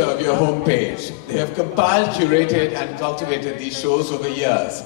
picture of your homepage. They have compiled, curated, and cultivated these shows over years.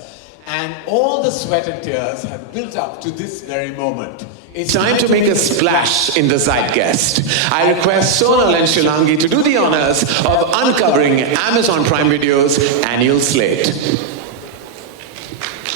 And all the sweat and tears have built up to this very moment. It's time to make a splash in the zeitgeist. I request Sonal and Shilangi to do the honors of uncovering Amazon Prime Video's annual slate.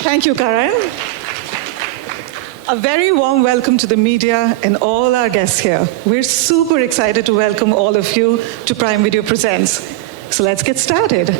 Thank you, Karan. A very warm welcome to the media and all our guests here. We're super excited to welcome all of you to Prime Video Presents. So let's get started.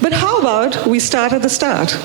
But how about we start at the start?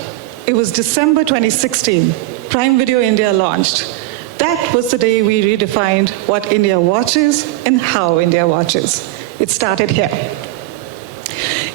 It was December 2016. Prime Video India launched. That was the day we redefined what India watches and how India watches. It started here.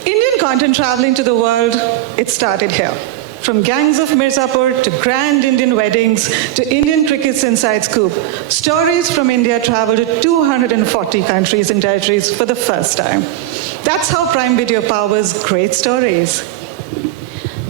Indian content traveling to the world, it started here. From gangs of Mirzapur to grand Indian weddings to Indian cricket's inside scoop, stories from India travel to 240 countries and territories for the first time. That's how Prime Video powers great stories.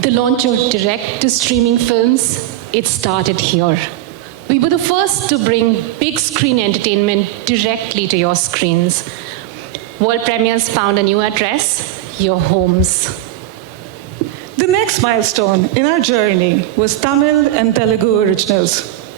The launch of direct-to-streaming films, it started here. We were the first to bring big screen entertainment directly to your screens. World premieres found a new address, your homes. The next milestone in our journey was Tamil and Telugu originals.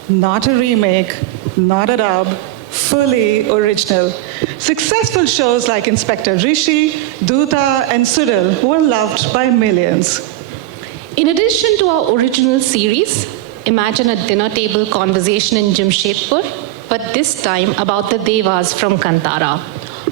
Not a remake, not a dub, fully original. Successful shows like Inspector Rishi, Duta, and Sudal were loved by millions. In addition to our original series, imagine a dinner table conversation in Jamshedpur, but this time about the Devas from Kantara.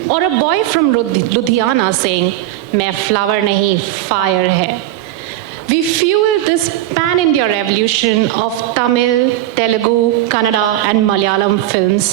Or a boy from Ludhiana saying, "Main flower nahi, fire hai." We fueled this pan-India revolution of Tamil, Telugu, Kannada, and Malayalam films.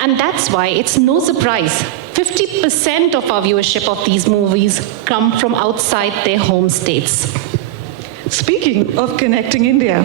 And that's why it's no surprise 50% of our viewership of these movies come from outside their home states. Speaking of connecting India,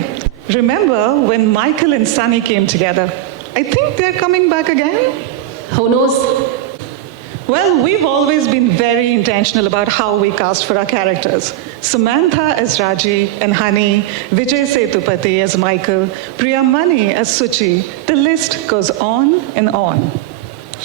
remember when Michael and Sunny came together? I think they're coming back again. Who knows? Well, we've always been very intentional about how we cast for our characters. Samantha as Raji and Honey, Vijay Sethupathi as Michael, Priya Mani as Suchi. The list goes on and on.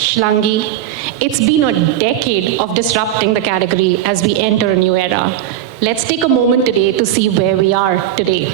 Shlangi, it's been a decade of disrupting the category as we enter a new era. Let's take a moment today to see where we are today.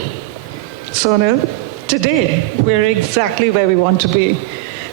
Sonal, today we're exactly where we want to be.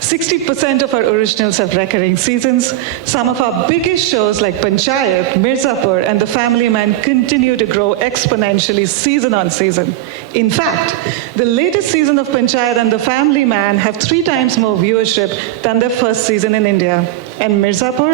60% of our originals have recurring seasons. Some of our biggest shows like Panchayat, Mirzapur, and The Family Man continue to grow exponentially season on season. In fact, the latest season of Panchayat and The Family Man have 3 times more viewership than their first season in India. And Mirzapur,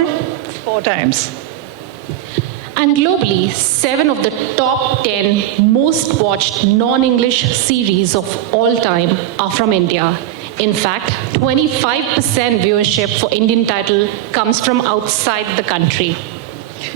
4 times. And globally, 7 of the top 10 most watched non-English series of all time are from India. In fact, 25% viewership for Indian title comes from outside the country.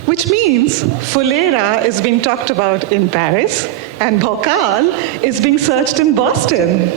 Which means Fulera is being talked about in Paris and Bhokal is being searched in Boston.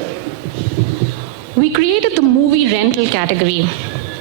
We created the movie rental category.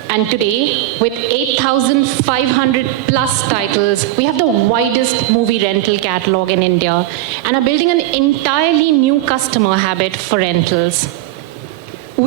And today, with 8,500 plus titles, we have the widest movie rental catalog in India and are building an entirely new customer habit for rentals.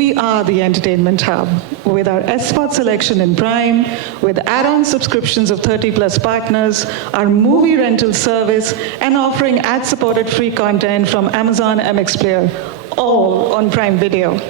We are the entertainment hub. With our SPOT selection in Prime, with add-on subscriptions of 30 plus partners, our movie rental service, and offering ad-supported free content from Amazon MX Player, all on Prime Video.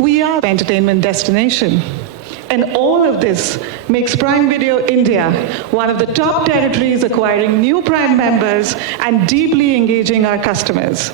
We are the entertainment destination. And all of this makes Prime Video India one of the top territories acquiring new Prime members and deeply engaging our customers.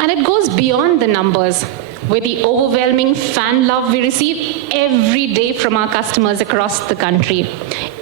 And it goes beyond the numbers. With the overwhelming fan love we receive every day from our customers across the country.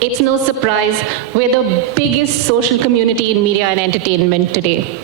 It's no surprise we're the biggest social community in media and entertainment today.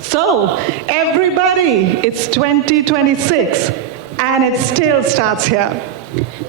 So, everybody, it's 2026, and it still starts here.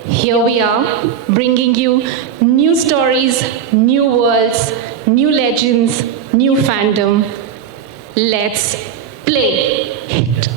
Here we are, bringing you new stories, new worlds, new legends, new fandom. Let's play it.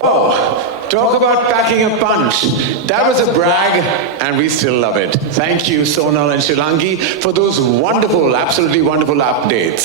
Oh, talk about packing a punch. That was a brag, and we still love it. Thank you, Sonal and Shilangi, for those wonderful, absolutely wonderful updates.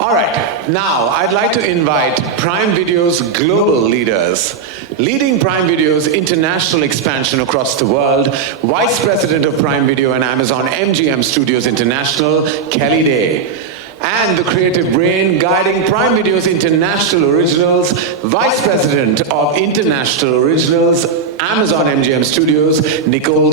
All right, now I'd like to invite Prime Video's global leaders leading Prime Video's international expansion across the world, Vice President of Prime Video and Amazon MGM Studios International, Kelly Day. And the creative brain guiding Prime Video's international originals, Vice President of International Originals, Amazon MGM Studios, Nicole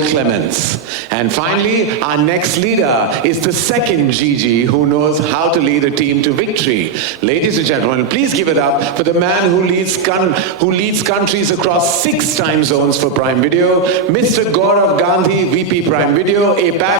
Clements. And finally, our next leader is the second Gigi who knows how to lead a team to victory. Ladies and gentlemen, please give it up for the man who leads countries across 6 time zones for Prime Video, Mr. Gaurav Gandhi, VP Prime Video, APAC.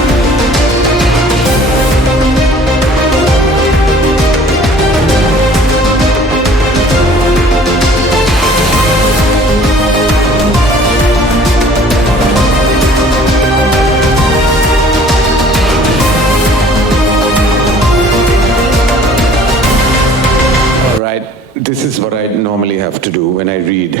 This is what I normally have to do when I read.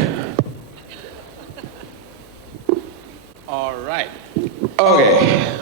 All right. Okay.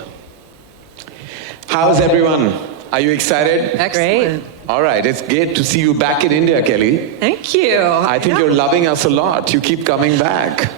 How's everyone? Are you excited? Excellent. All right. It's great to see you back in India, Kelly. Thank you. I think you're loving us a lot. You keep coming back.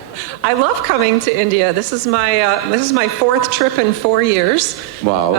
I love coming to India. This is my 4th trip in 4 years. Wow.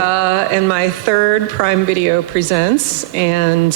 And my 3rd Prime Video Presents, and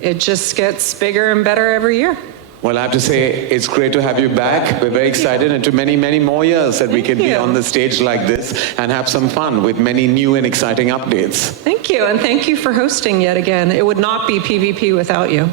it just gets bigger and better every year. Well, I have to say, it's great to have you back. We're very excited, and to many, many more years that we can be on the stage like this and have some fun with many new and exciting updates. Thank you, and thank you for hosting yet again. It would not be PVP without you.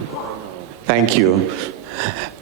Thank you.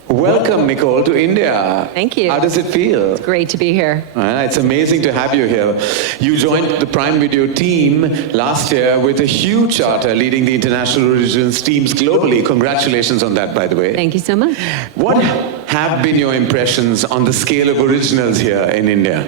Welcome, Nicole, to India. Thank you. How does it feel? It's great to be here. It's amazing to have you here. You joined the Prime Video team last year with a huge charter leading the international originals teams globally. Congratulations on that, by the way. Thank you so much. What have been your impressions on the scale of originals here in India?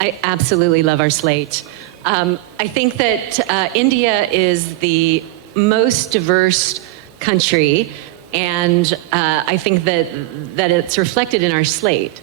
I absolutely love our slate. I think that India is the most diverse country, and I think that it's reflected in our slate.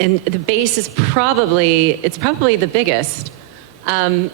And the base is probably the biggest. The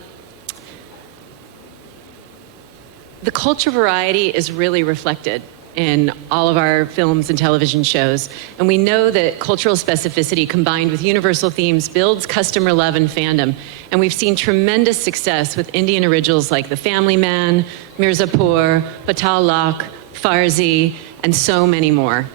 culture variety is really reflected in all of our films and television shows. And we know that cultural specificity combined with universal themes builds customer love and fandom. And we've seen tremendous success with Indian originals like The Family Man, Mirzapur, Patal Lok, Farzi, and so many more.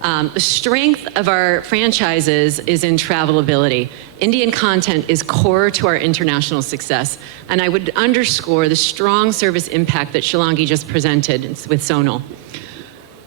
The strength of our franchises is in travelability. Indian content is core to our international success, and I would underscore the strong service impact that Shilangi just presented with Sonal.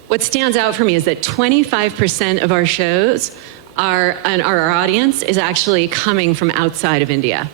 What stands out for me is that 25% of our shows and our audience is actually coming from outside of India.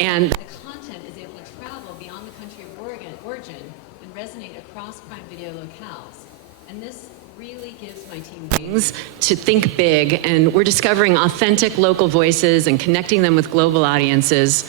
And the content is able to travel beyond the country of origin and resonate across Prime Video locales. And this really gives my team wings to think big, and we're discovering authentic local voices and connecting them with global audiences,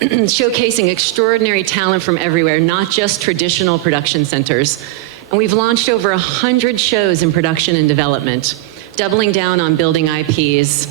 showcasing extraordinary talent from everywhere, not just traditional production centers. And we've launched over 100 shows in production and development, doubling down on building IPs.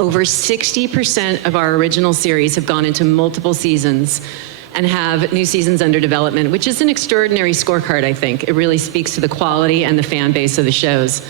Over 60% of our original series have gone into multiple seasons and have new seasons under development, which is an extraordinary scorecard, I think. It really speaks to the quality and the fan base of the shows.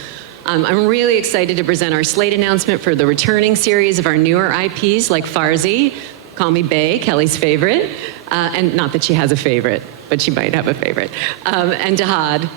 I'm really excited to present our slate announcement for the returning series of our newer IPs like Farzi, Call Me Bae, Kelly's favorite, and not that she has a favorite, but she might have a favorite, and Dahad.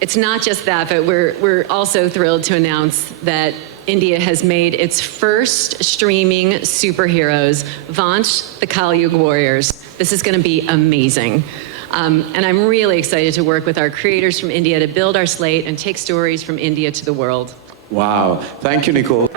It's not just that, but we're also thrilled to announce that India has made its first streaming superheroes, Vansh the Kali Yuga Warriors. This is going to be amazing. And I'm really excited to work with our creators from India to build our slate and take stories from India to the world. Wow. Thank you, Nicole.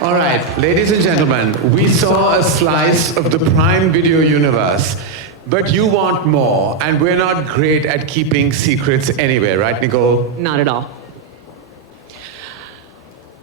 All right, ladies and gentlemen, we saw a slice of the Prime Video universe. But you want more, and we're not great at keeping secrets anyway, right, Nicole? Not at all.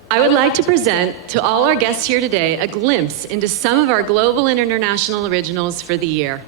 I would like to present to all our guests here today a glimpse into some of our global and international originals for the year.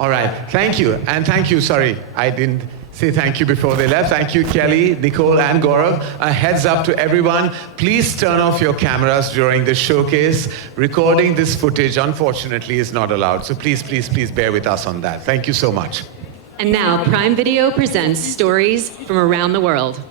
All right, thank you. And thank you, sorry, I didn't say thank you before they left. Thank you, Kelly, Nicole, and Gaurav. A heads up to everyone. Please turn off your cameras during the showcase. Recording this footage, unfortunately, is not allowed. So please, please, please bear with us on that. Thank you so much. And now, Prime Video presents stories from around the world.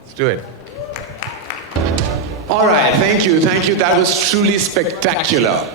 Let's do it. All right, thank you. Thank you. That was truly spectacular.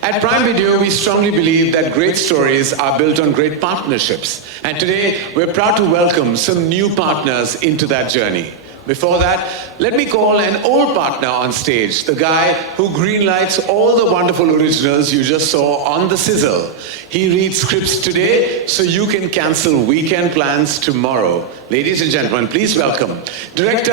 At Prime Video, we strongly believe that great stories are built on great partnerships. And today, we're proud to welcome some new partners into that journey. Before that, let me call an old partner on stage, the guy who greenlights all the wonderful originals you just saw on the sizzle. He reads scripts today, so you can cancel weekend plans tomorrow. Ladies and gentlemen, please welcome Director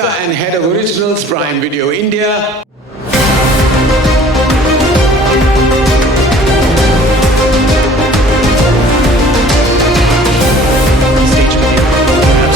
and Head of Originals, Prime Video India,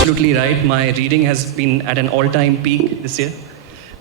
Absolutely right. My reading has been at an all-time peak this year.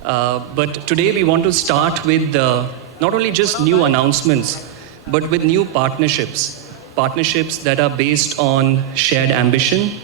But today we want to start with not only just new announcements, but with new partnerships. Partnerships that are based on shared ambition,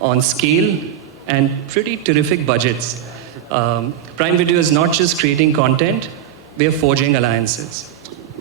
on scale, and pretty terrific budgets. Prime Video is not just creating content, we are forging alliances.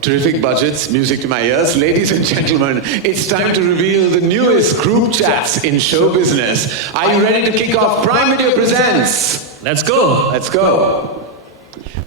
Terrific budgets, music to my ears. Ladies and gentlemen, it's time to reveal the newest group chats in show business. Are you ready to kick off Prime Video Presents? Let's go. Let's go.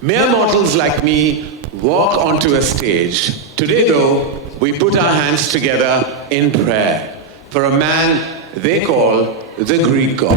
Mere mortals like me walk onto a stage. Today, though, we put our hands together in prayer for a man they call the Greek god.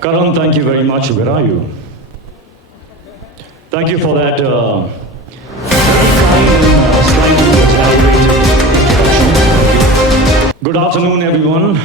Karan, thank you very much. Where are you? Thank you for that Good afternoon, everyone.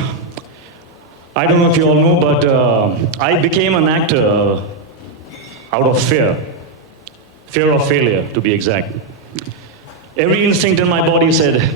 I don't know if you all know, but I became an actor out of fear. Fear of failure, to be exact. Every instinct in my body said,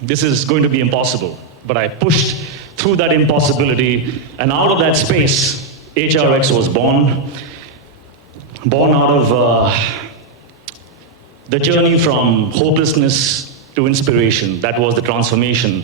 this is going to be impossible. But I pushed through that impossibility, and out of that space, HRX was born. Born out of the journey from hopelessness to inspiration. That was the transformation.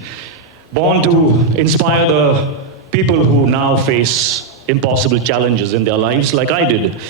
Born to inspire the people who now face impossible challenges in their lives like I did.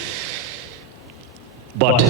But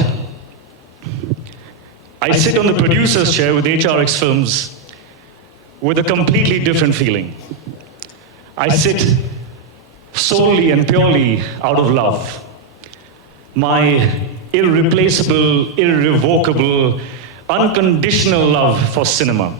I sit on the producer's chair with HRX Films with a completely different feeling. I sit solely and purely out of love. My irreplaceable, irrevocable, unconditional love for cinema.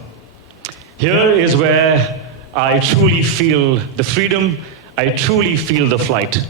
Here is where I truly feel the freedom, I truly feel the flight.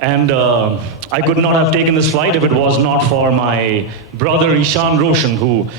And I could not have taken this flight if it was not for my brother Ishan Roshan, who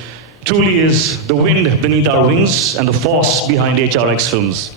truly is the wind beneath our wings and the force behind HRX Films.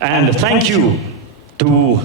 And thank you to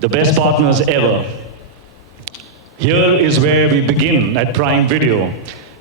the best partners ever. Here is where we begin at Prime Video.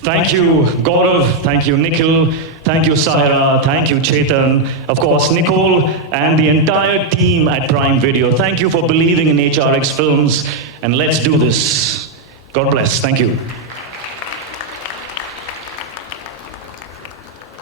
Thank you, Gaurav. Thank you, Nikhil. Thank you, Sahira. Thank you, Chetan. Of course, Nicole and the entire team at Prime Video. Thank you for believing in HRX Films. And let's do this. God bless. Thank you.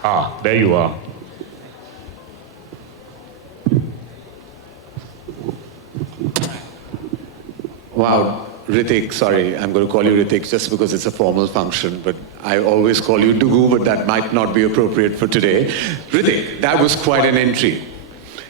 Ah, there you are. Wow. Ritik, sorry, I'm going to call you Ritik just because it's a formal function, but I always call you Dugu, but that might not be appropriate for today. Ritik, that was quite an entry.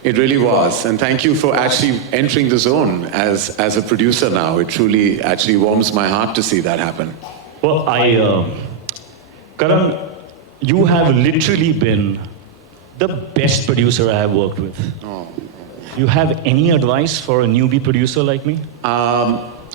It really was. And thank you for actually entering the zone as a producer now. It truly actually warms my heart to see that happen. Well, Karan, you have literally been the best producer I have worked with. Oh. You have any advice for a newbie producer like me?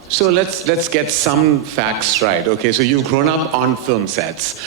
So let's get some facts right. Okay, so you've grown up on film sets.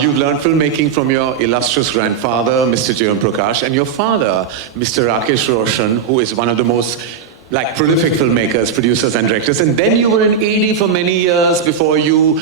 You've learned filmmaking from your illustrious grandfather, Mr. Jayam Prakash, and your father, Mr. Rakesh Roshan, who is one of the most prolific filmmakers, producers, and directors. And then you were an AD for many years before you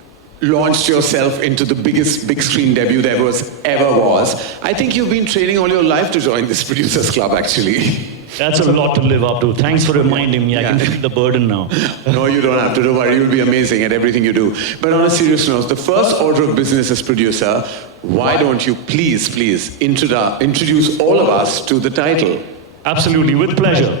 launched yourself into the biggest big screen debut there ever was. I think you've been training all your life to join this producers club, actually. That's a lot to live up to. Thanks for reminding me. I can feel the burden now. No, you don't have to. Don't worry. You'll be amazing at everything you do. But on a serious note, the first order of business as producer, why don't you please introduce all of us to the title? Absolutely, with pleasure.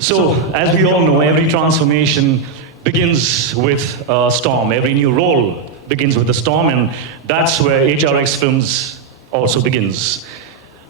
So, as we all know, every transformation begins with a storm. Every new role begins with a storm, and that's where HRX Films also begins.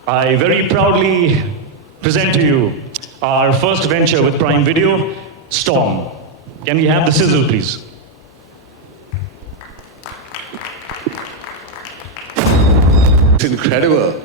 I very proudly present to you our first venture with Prime Video, Storm. Can we have the sizzle, please? It's incredible.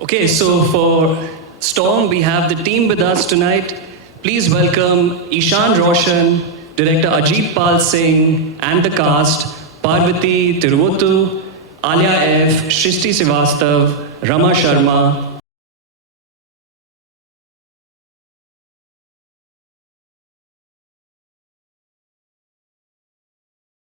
Okay, so for Storm, we have the team with us tonight. Please welcome Ishan Roshan, director Ajit Pal Singh, and the cast, Parvati Tiruvuttu, Alia F., Shristi Srivastav, Rama Sharma.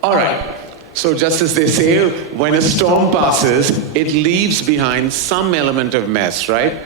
All right. So just as they say, when a storm passes, it leaves behind some element of mess, right?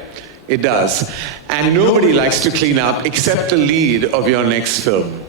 It does. And nobody likes to clean up except the lead of your next film.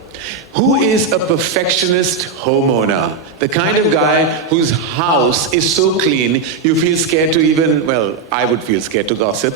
Who is a perfectionist homeowner? The kind of guy whose house is so clean, you feel scared to even, well, I would feel scared to gossip,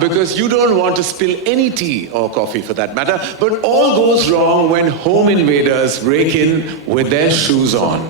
because you don't want to spill any tea or coffee for that matter, but all goes wrong when home invaders break in with their shoes on.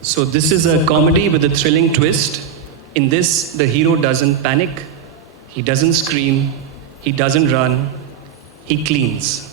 So this is a comedy with a thrilling twist. In this, the hero doesn't panic, he doesn't scream, he doesn't run, he cleans.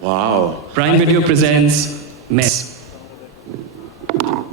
Wow. Prime Video presents Mess. A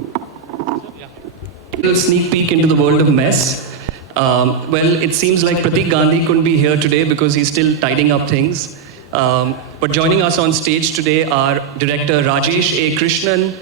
little sneak peek into the world of Mess. Well, it seems like Pratik Gandhi couldn't be here today because he's still tidying up things. But joining us on stage today are director Rajesh A. Krishnan,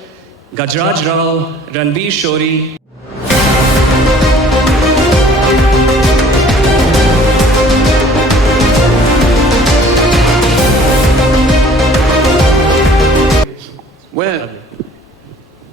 Gajraj Rao, Ranveer Shori. Well,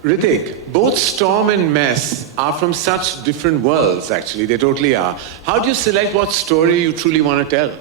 Ritik, both Storm and Mess are from such different worlds, actually. They totally are. How do you select what story you truly want to tell?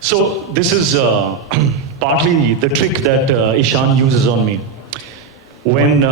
So this is partly the trick that Ishan uses on me. When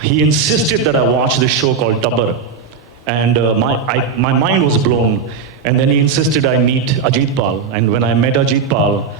he insisted that I watch this show called Tabbar, and my mind was blown. And then he insisted I meet Ajit Pal. And when I met Ajit Pal,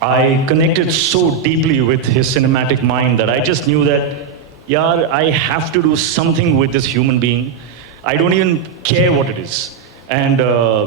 I connected so deeply with his cinematic mind that I just knew that, yaar, I have to do something with this human being. I don't even care what it is. And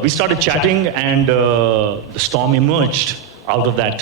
we started chatting, and the storm emerged out of that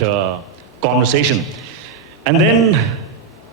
conversation. And then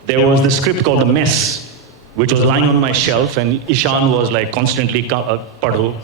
there was the script called The Mess, which was lying on my shelf, and Ishan was like constantly, padho, padho,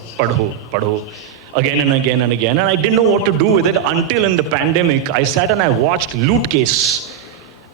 padho, again and again and again. And I didn't know what to do with it until in the pandemic, I sat and I watched Loot Case.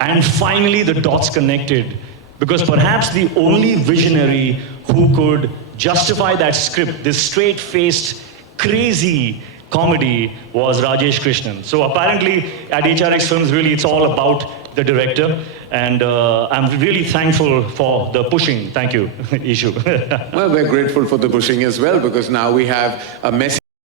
And finally the dots connected, because perhaps the only visionary who could justify that script, this straight-faced, crazy comedy, was Rajesh Krishnan. So apparently at HRX Films, really it's all about the director. And I'm really thankful for the pushing. Thank you, Ishu. Well, we're grateful for the pushing as well, because now we have a message.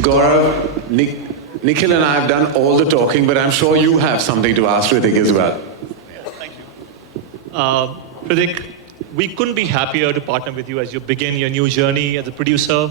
Gaurav, Nikhil and I have done all the talking, but I'm sure you have something to ask Ritik as well. Yeah, thank you. Ritik, we couldn't be happier to partner with you as you begin your new journey as a producer.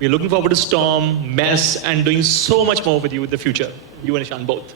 We're looking forward to Storm, Mess, and doing so much more with you in the future. You and Ishan both.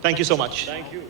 Thank you so much. Thank you.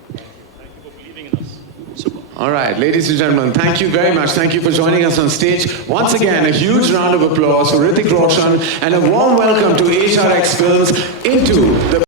Thank you for believing in us. Super. All right, ladies and gentlemen, thank you very much. Thank you for joining us on stage. Once again, a huge round of applause for Hrithik Roshan and a warm welcome to HRX Films into the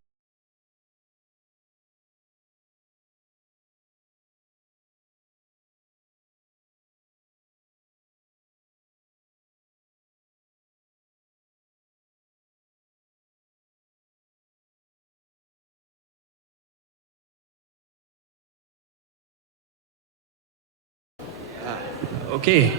Okay,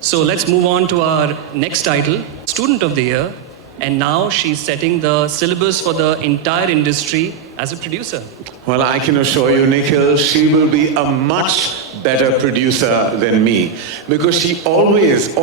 so let's move on to our next title, Student of the Year. And now she's setting the syllabus for the entire industry as a producer. Well, I can assure you, Nikhil, she will be a much better producer than me because she always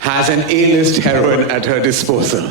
has an A-list heroine at her disposal.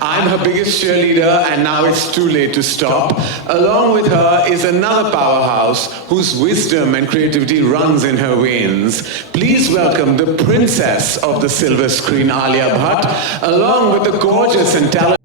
I'm her biggest cheerleader and now it's too late to stop. Along with her is another powerhouse whose wisdom and creativity runs in her veins. Please welcome the princess of the silver screen, Alia Bhatt, along with the gorgeous and talented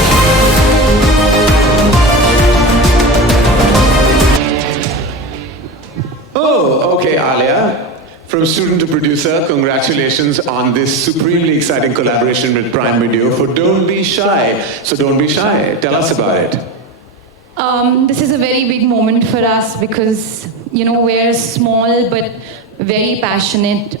From student to producer, congratulations on this supremely exciting collaboration with Prime Video for Don't Be Shy. So don't be shy. Tell us about it. This is a very big moment for us because, you know, we're a small but very passionate,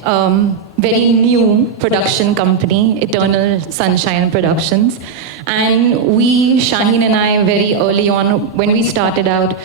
very new production company, Eternal Sunshine Productions. And we, Shaheen and I, very early on, when we started out,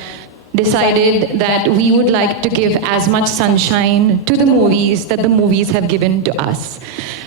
decided that we would like to give as much sunshine to the movies that the movies have given to us.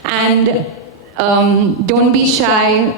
And Don't Be Shy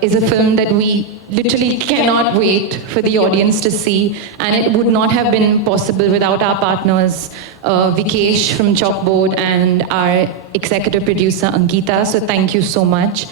is a film that we literally cannot wait for the audience to see, and it would not have been possible without our partners, Vikesh from Chalkboard and our executive producer, Ankita, so thank you so much.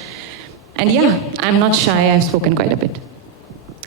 And yeah, I'm not shy, I've spoken quite a bit.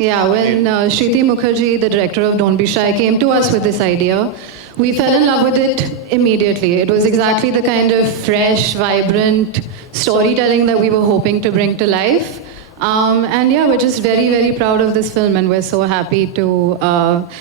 Yeah, when Shriti Mukherjee, the director of Don't Be Shy, came to us with this idea, we fell in love with it immediately. It was exactly the kind of fresh, vibrant storytelling that we were hoping to bring to life. And yeah, we're just very, very proud of this film, and we're so happy that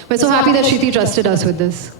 Shriti trusted us with this.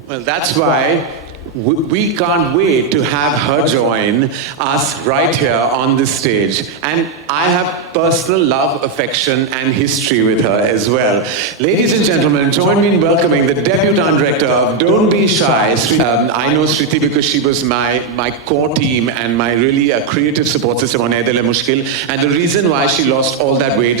Well, that's why we can't wait to have her join us right here on this stage. And I have personal love, affection, and history with her as well. Ladies and gentlemen, join me in welcoming the debutante director of Don't Be Shy. I know Shriti because she was my core team and my really creative support system on Ae Dil Hai Mushkil. And the reason why she lost all that weight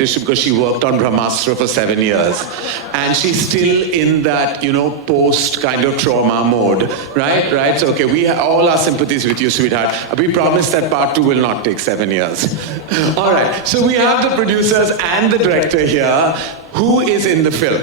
is because she worked on Brahmastra for 7 years. And she's still in that, you know, post kind of trauma mode, right? Right? So, okay, we have all our sympathies with you, sweetheart. We promise that part 2 will not take 7 years. All right, so we have the producers and the director here. Who is in the film?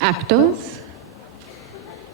Actors?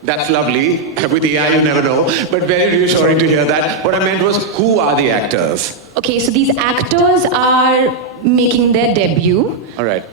That's lovely. With AI, you never know. But very reassuring to hear that. What I meant was, who are the actors? Okay, so these actors are making their debut. All right.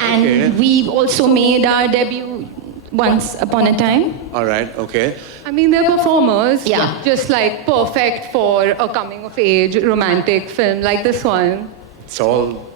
And we've also made our debut once upon a time. All right, okay. I mean, they're performers. Yeah. Just like perfect for a coming-of-age romantic film like this one. It's all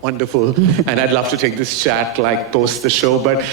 wonderful. And I'd love to take this chat like post the show, but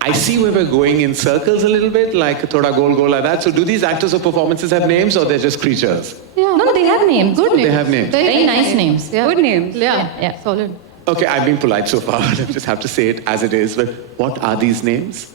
I see where we're going in circles a little bit, like thoda gol gol like that. So do these actors or performances have names or they're just creatures? Yeah. No, they have names. Good names. They have names. Very nice names. Yeah. Good names. Yeah. Solid. Okay, I've been polite so far. I just have to say it as it is. But what are these names?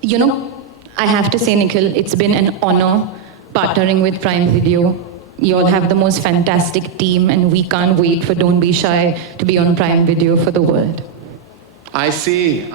You know, I have to say, Nikhil, it's been an honor partnering with Prime Video. You all have the most fantastic team, and we can't wait for Don't Be Shy to be on Prime Video for the world. I see.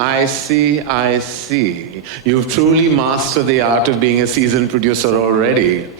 You've truly mastered the art of being a seasoned producer already.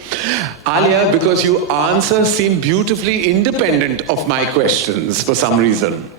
Alia, because your answers seem beautifully independent of my questions for some reason.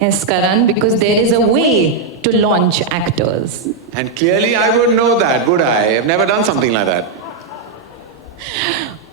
Yes, Karan, because there is a way to launch actors. And clearly I wouldn't know that, would I? I've never done something like that.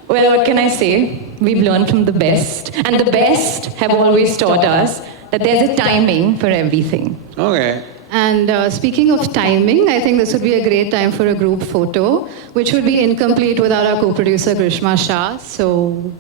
Well, what can I say? we've learned from the best. And the best have always taught us that there's a timing for everything. Okay. And speaking of timing, I think this would be a great time for a group photo, which would be incomplete without our co-producer Grishma Shah. So,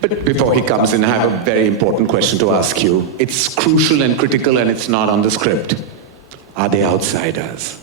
But before he comes in, I have a very important question to ask you. It's crucial and critical and it's not on the script. Are they outsiders?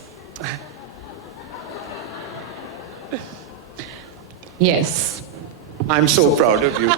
Yes. I'm so proud of you.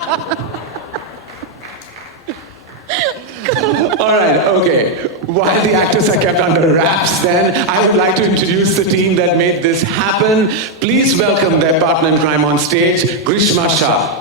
All right, okay. While the actors are kept under wraps then, I would like to introduce the team that made this happen. Please welcome their partner in crime on stage, Grishma Shah.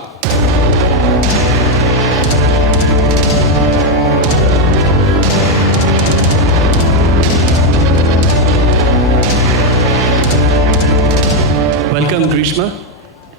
Welcome, Grishma.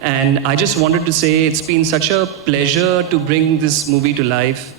And I just wanted to say it's been such a pleasure to bring this movie to life.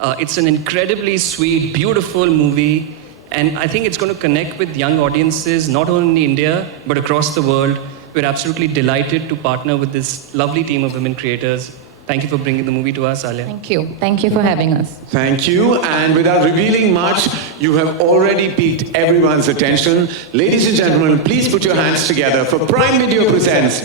It's an incredibly sweet, beautiful movie, and I think it's going to connect with young audiences, not only in India, but across the world. We're absolutely delighted to partner with this lovely team of women creators. Thank you for bringing the movie to us, Alia. Thank you. Thank you for having us. Thank you, and without revealing much, you have already piqued everyone's attention. Ladies and gentlemen, please put your hands together for Prime Video presents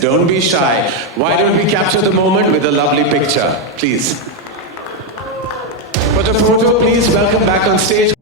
Don't Be Shy. Why don't we capture the moment with a lovely picture, please. For the photo, please welcome back on stage.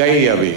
गई अभी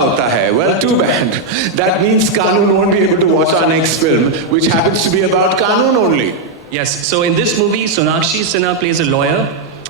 होता है. Well, too bad. That means Kanun won't be able to watch our next film, which happens to be about Kanun only. Yes, so in this movie, Sonakshi Sinha plays a lawyer,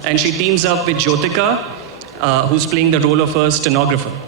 and she teams up with Jyotika, who's playing the role of a stenographer.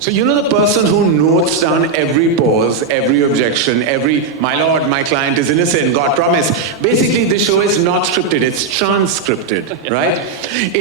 So you know the person who notes down every pause, every objection, every, my lord, my client is innocent, God promise. Basically, the show is not scripted, it's transcripted, right?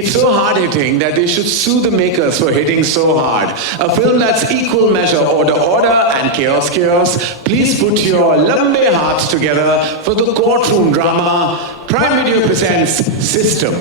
It's so hard-hitting that they should sue the makers for hitting so hard. A film that's equal measure order, order, and chaos, chaos. Please put your lambe hearts together for the courtroom drama. Prime Video presents System.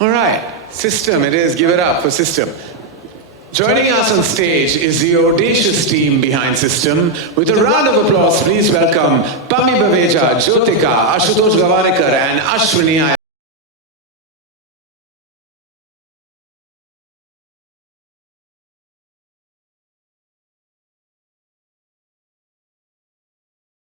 All right. System, it is. Give it up for System. Joining us on stage is the audacious team behind System. With a round of applause, please welcome Pami Baveja, Jyotika, Ashutosh Gavalikar, and Ashwini.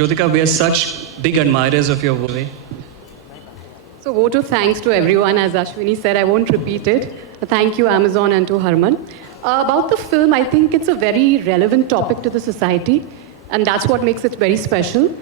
Jyotika, we are such big admirers of your work. So vote of thanks to everyone. As Ashwini said, I won't repeat it. Thank you, Amazon, and to Harman. About the film, I think it's a very relevant topic to the society, and that's what makes it very special.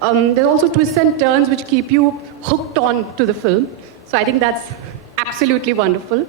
There are also twists and turns which keep you hooked on to the film. So I think that's absolutely wonderful.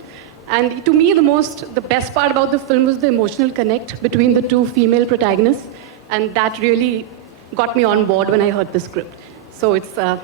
And to me, the best part about the film was the emotional connect between the two female protagonists, and that really got me on board when I heard the script. So it's there.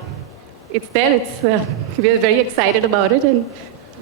We are very excited about it and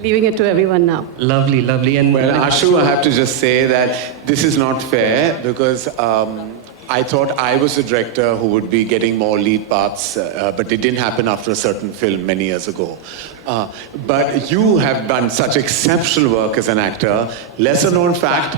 leaving it to everyone now. Lovely, lovely. And well, Ashu, I have to just say that this is not fair because I thought I was the director who would be getting more lead parts, but it didn't happen after a certain film many years ago. But you have done such exceptional work as an actor. Lesser known fact,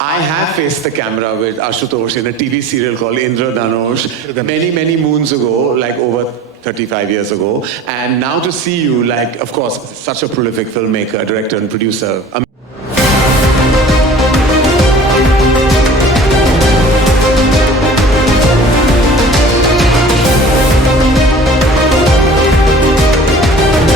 I have faced the camera with Ashutosh in a TV serial called Indra Dhanush many, many moons ago, like over 35 years ago. And now to see you, like, of course, such a prolific filmmaker, director and producer.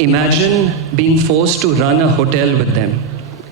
Imagine being forced to run a hotel with them.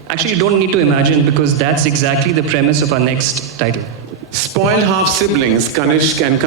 Actually, you don't need to imagine because that's exactly the premise of our next title. Spoiled half-siblings, Kanishk and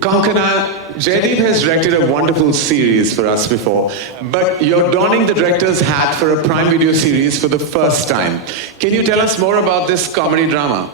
Konkana, Jaideep has directed a wonderful series for us before, but you're donning the director's hat for a Prime Video series for the first time. Can you tell us more about this comedy drama?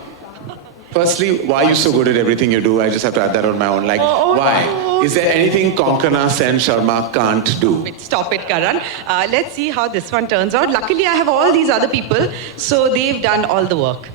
Firstly, why are you so good at everything you do? I just have to add that on my own. Like, why? No. Is there anything Konkana Sen Sharma can't do? Stop it, Karan. Let's see how this one turns out. Luckily, I have all these other people, so they've done all the work.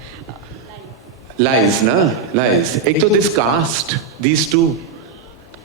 Lies, na? Lies. Ek to this cast, these two.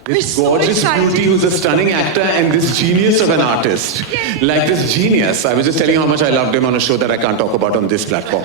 This gorgeous beauty who's a stunning actor and this genius of an artist. Like this genius. I was just telling you how much I loved him on a show that I can't talk about on this platform.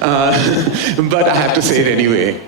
But I have to say it anyway.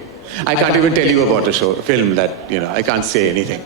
I can't even tell you about a film that, I can't say anything.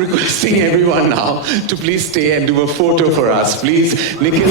Requesting everyone now to please stay and do a photo for us. Please, Nikhil.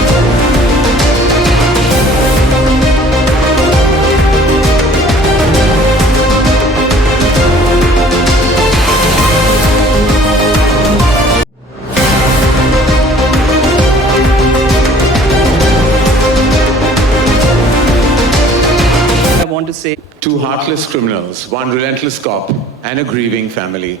To say two heartless criminals, one relentless cop, and a grieving family.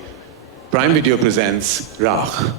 Prime Video presents Rakh.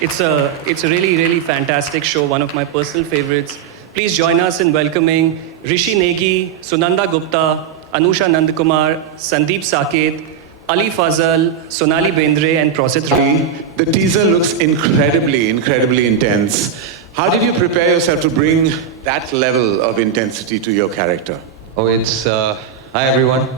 it's a really, really fantastic show, one of my personal favorites. Please join us in welcoming Rishi Negi, Sunanda Gupta, Anusha Nandakumar, Sandeep Saket, Ali Fazal, Sonali Bendre, and Prosit Rai. The teaser looks incredibly intense. How did you prepare yourself to bring that level of intensity to your character? Oh, it's... hi, everyone.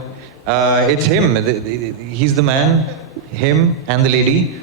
It's him. He's the man, him, and the lady.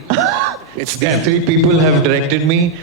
It's These three people have directed me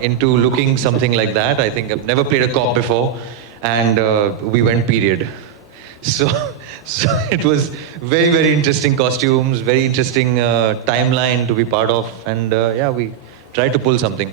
into looking something like that. I think I've never played a cop before. And we went period. So it was very, very interesting costumes, very interesting timeline to be part of. And yeah, we tried to pull something.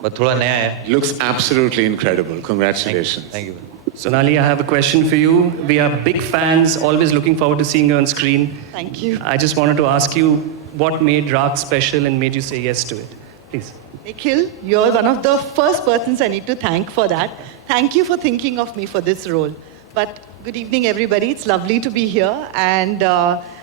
But thoda naya hai. Looks absolutely incredible. Congratulations. Thank you. Sonali, I have a question for you. We are big fans, always looking forward to seeing you on screen. Thank you. I just wanted to ask you what made Rakh special and made you say yes to it. Please. Nikhil, you're one of the first persons I need to thank for that. Thank you for thinking of me for this role. But good evening, everybody. It's lovely to be here. And I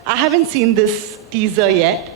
haven't seen this teaser yet.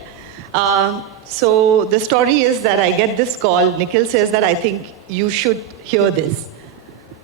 So the story is that I get this call. Nikhil says that I think you should hear this.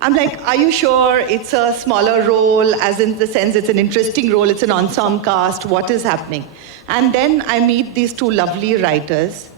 I'm like, are you sure it's a smaller role, as in the sense it's an interesting role, it's an ensemble cast, what is happening? And then I meet these two lovely writers,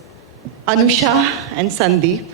Anusha and Sandeep.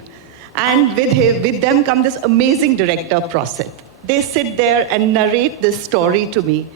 And with them come this amazing director, Prosit. They sit there and narrate this story to me.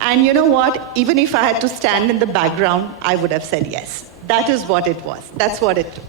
And you know what? Even if I had to stand in the background, I would have said yes. That is what it was. That's what it took.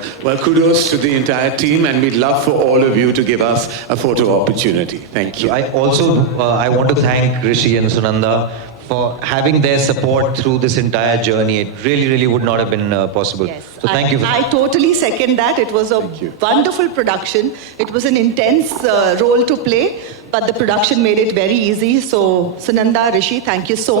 Well, kudos to the entire team, and we'd love for all of you to give us a photo opportunity. Thank you. I also I want to thank Rishi and Sunanda for having their support through this entire journey. It really, really would not have been possible. Yes. So thank you. I totally second that. It was a wonderful production. It was an intense role to play, but the production made it very easy. So Sunanda, Rishi, thank you so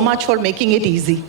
much for making it easy.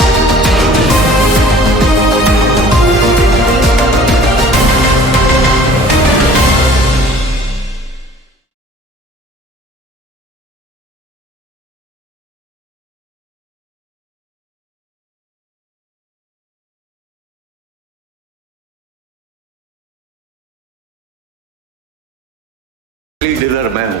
Complete dinner मैं हूं,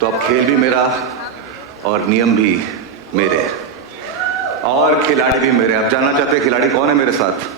तो अब खेल भी मेरा और नियम भी मेरे और खिलाड़ी भी मेरे। आप जानना चाहते हैं खिलाड़ी कौन है मेरे साथ?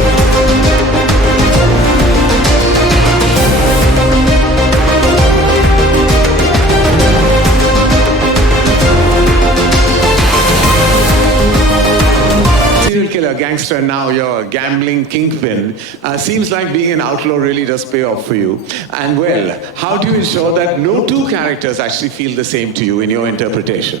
Gangster, now you're a gambling kingpin. Seems like being an outlaw really does pay off for you. And well, how do you ensure that no two characters actually feel the same to you in your interpretation?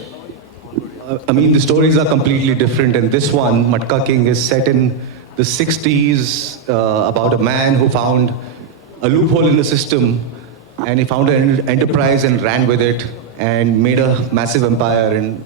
I mean, the stories are completely different, and this one, Matka King, is set in the 60s about a man who found a loophole in the system, and he found an enterprise and ran with it and made a massive empire and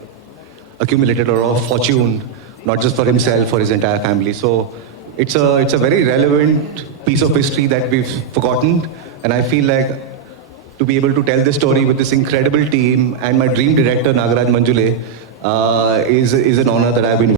accumulated a lot of fortune, not just for himself, for his entire family. So it's a very relevant piece of history that we've forgotten, and I feel like to be able to tell this story with this incredible team and my dream director, Nagaraj Manjule, is an honor that I've been.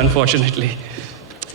Unfortunately.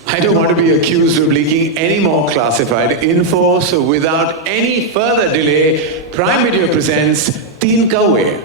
I don't want to be accused of leaking any more classified info, so without any further delay, Prime Video presents Teen Kauwe.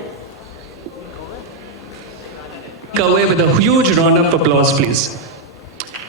Kauwe with a huge round of applause, please.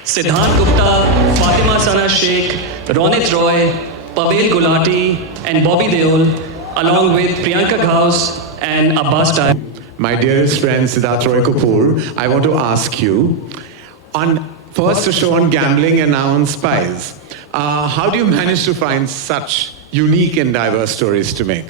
Siddhant Gupta, Fatima Sana Sheikh, Ronit Roy, Pavel Gulati, and Bobby Deol, along with Priyanka Ghaus and Abbas Tyre. My dearest friend Siddharth Roy Kapoor, I want to ask you, first a show on gambling and now on spies. How do you manage to find such unique and diverse stories to make?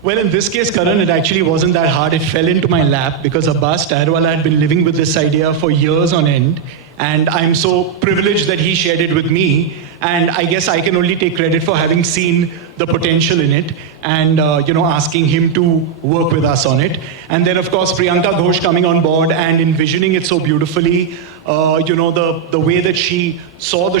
Well, in this case, Karan, it actually wasn't that hard. It fell into my lap because Abbas Tyrewala had been living with this idea for years on end. And I'm so privileged that he shared it with me. And I guess I can only take credit for having seen the potential in it and, asking him to work with us on it. And then, of course, Priyanka Ghosh coming on board and envisioning it so beautifully. The way that she saw the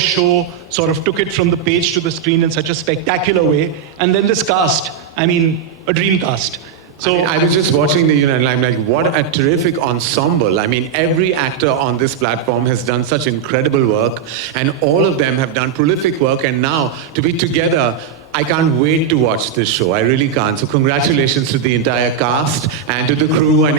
show, sort of took it from the page to the screen in such a spectacular way. And then this cast, I mean, a dream cast. So I was just watching and I'm like, what a terrific ensemble. I mean, every actor on this platform has done such incredible work, and all of them have done prolific work, and now to be together, I can't wait to watch this show. I really can't. So congratulations to the entire cast and to the crew and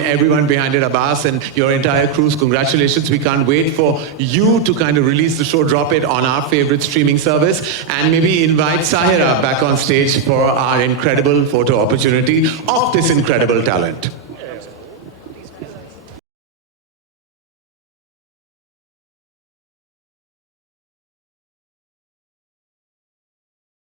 everyone behind it, Abbas and your entire crews. Congratulations. We can't wait for you to kind of release the show, drop it on our favorite streaming service, and maybe invite Sahira back on stage for our incredible photo opportunity of this incredible talent.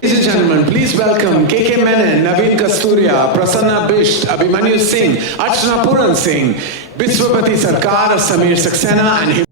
Ladies and gentlemen, please welcome KK Menon, Naveen Kasturia, Prasanna Bisht, Abhimanyu Singh, Archana Puran Singh, Biswapati Sarkar, Samir Saxena, and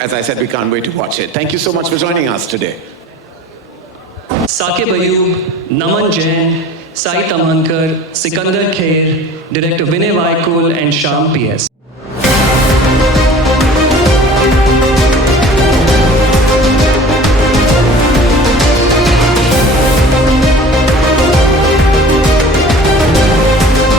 as I said, we can't wait to watch it. Thank you so much for joining us today. Saqib Ayub, Naman Jain, Sai Tamankar, Sikandar Kher, Director Vinay Vaikul and Shyam PS.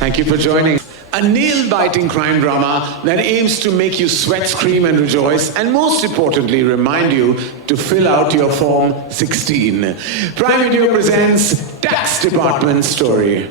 Thank you for joining. A nail-biting crime drama that aims to make you sweat, scream and rejoice, and most importantly, remind you to fill out your Form 16. Prime Video presents Tax Department Story.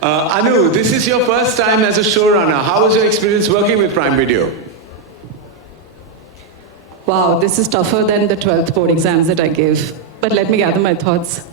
Anu, this is your first time as a showrunner. How was your experience working with Prime Video? Wow, this is tougher than the 12th board exams that I gave. But let me gather my thoughts.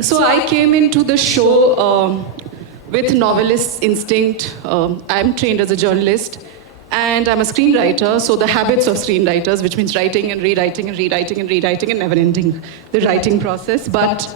So I came into the show with novelist instinct. I'm trained as a journalist and I'm a screenwriter, so the habits of screenwriters, which means writing and rewriting and rewriting and rewriting and never ending the writing process. But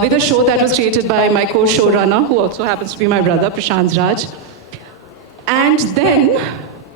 with a show that was created by my co-showrunner, who also happens to be my brother, Prashant Raj. And then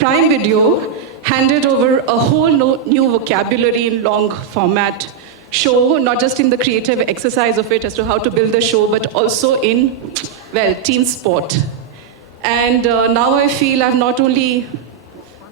Prime Video handed over a whole new vocabulary in long format show, not just in the creative exercise of it as to how to build the show, but also in, well, team sport. And now I feel I've not only,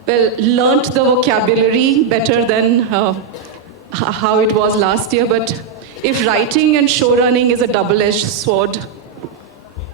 well, learnt the vocabulary better than how it was last year, but if writing and show running is a double-edged sword,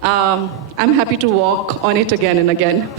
I'm happy to walk on it again and again.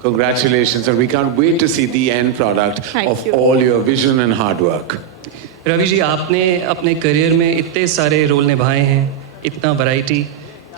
Congratulations, and we can't wait to see the end product of all your vision and hard work. Ravi ji, आपने अपने career में इतने सारे role निभाए हैं, इतना variety,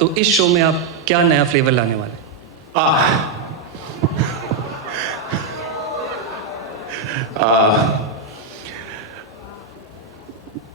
तो इस शो में आप क्या नया फ्लेवर लाने वाले?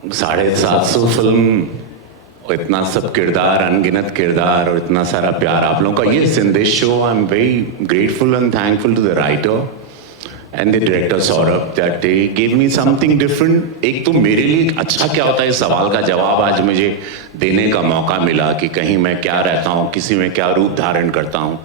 750 फिल्म और इतना सब किरदार, अनगिनत किरदार और इतना सारा प्यार आप लोगों का, yes, in this show I'm very grateful and thankful to the writer and the director Saurabh that they gave me something different. एक तो मेरे लिए अच्छा क्या होता है, इस सवाल का जवाब आज मुझे देने का मौका मिला कि कहीं मैं क्या रहता हूँ, किसी में क्या रूप धारण करता हूँ,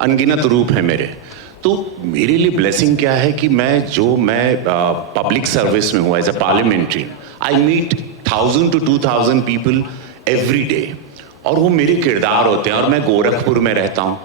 अनगिनत रूप है मेरे। तो मेरे लिए ब्लेसिंग क्या है कि मैं पब्लिक सर्विस में हूँ as a parliamentarian, I meet 1000 to 2000 people every day वो मेरे किरदार होते हैं। और मैं गोरखपुर में रहता हूँ,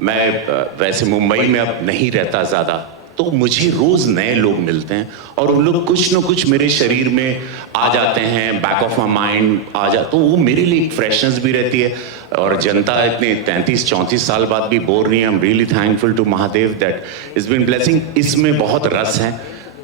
मैं वैसे मुंबई में अब नहीं रहता ज़्यादा, तो मुझे रोज़ नए लोग मिलते हैं और वो लोग कुछ न कुछ मेरे शरीर में आ जाते हैं, बैक ऑफ माई माइंड आ जा, तो वो मेरे लिए एक फ्रेशनेस भी रहती है। और जनता इतने 33-34 साल बाद भी बोर नहीं है। I am really thankful to Mahadev that is been blessing. इसमें बहुत रस है,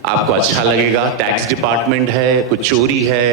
आपको अच्छा लगेगा। टैक्स डिपार्टमेंट है, कुछ चोरी है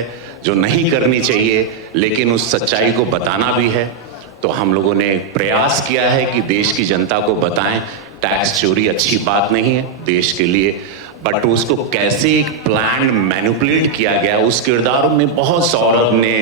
जो नहीं करनी चाहिए, लेकिन उस सच्चाई को बताना भी है। तो हम लोगों ने प्रयास किया है कि देश की जनता को बताएं टैक्स चोरी अच्छी बात नहीं है देश के लिए, बट उसको कैसे एक प्लान मैनिपुलेट किया गया उस किरदारों में बहुत। सौरभ ने,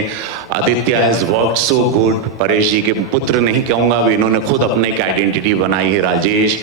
Aditya has worked so good, Paresh ji के पुत्र नहीं कहूँगा, इन्होंने खुद अपने एक आइडेंटिटी बनाई है। राजेश,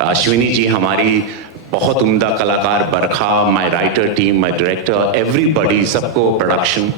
अश्विनी जी हमारी बहुत उम्दा कलाकार, Barkha, my writer team, my director, everybody, सबको प्रोडक्शन,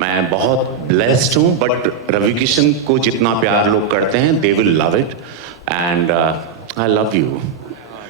मैं बहुत ब्लेस्ड हूँ। बट रवि किशन को जितना प्यार लोग करते हैं, they will love it and I love you.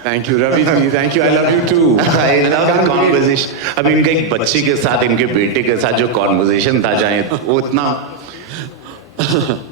Thank you, Ravi ji. Thank you. I love you too. I love the conversation. अभी इनके एक बच्चे के साथ, इनके बेटे के साथ जो कॉन्वर्सेशन था, जाए वो इतना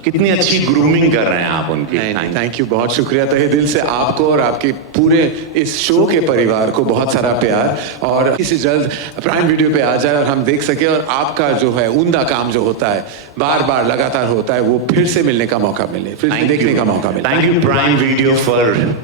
कितनी अच्छी ग्रूमिंग कर रहे हैं आप उनकी। थैंक यू, बहुत शुक्रिया तहे दिल से आपको और आपके पूरे इस शो के परिवार को बहुत सारा प्यार, और इसी जल्द प्राइम वीडियो पे आ जाए और हम देख सके, और आपका जो है उम्दा काम जो होता है बार बार लगातार होता है, वो फिर से मिलने का मौका मिले, फिर से देखने का मौका मिले। Thank you prime video for,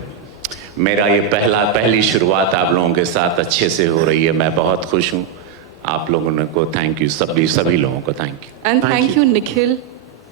मेरा ये पहली शुरुआत आप लोगों के साथ अच्छे से हो रही है, मैं बहुत खुश हूँ। आप लोगों को थैंक यू, सभी लोगों को thank you. And thank you, Nikhil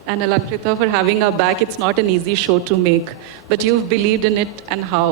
and Alakrita, for having our back. It's not an easy show to make, but you've believed in it and how.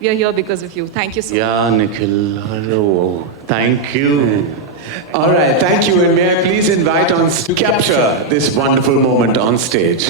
We are here because of you. Thank you so much. Yeah, Nikhil, hello. Thank you. All right, thank you, and may I please invite on to capture this wonderful moment on stage.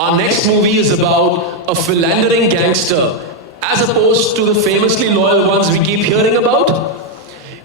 Our next movie is about a philandering gangster, as opposed to the famously loyal ones we keep hearing about.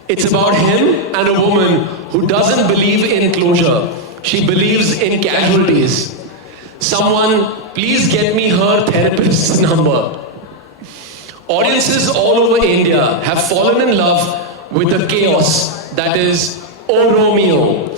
It's about him and a woman who doesn't believe in closure. She believes in casualties. Someone, please get me her therapist's number. Audiences all over India have fallen in love with the chaos that is O Romeo.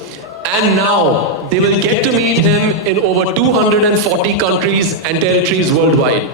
And now they will get to meet him in over 240 countries and territories worldwide.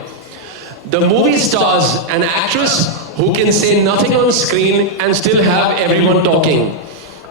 The movie stars an actress who can say nothing on screen and still have everyone talking.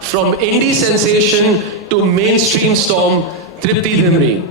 From indie sensation to mainstream storm, Tripti Dhimri.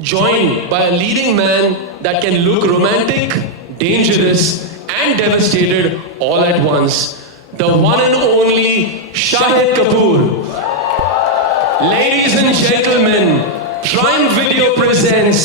Joined by a leading man that can look romantic, dangerous and devastated all at once. The one and only Shahid Kapoor. Ladies and gentlemen, Prime Video presents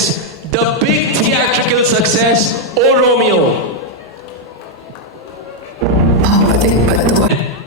the big theatrical success, O Romeo.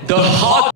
The heart.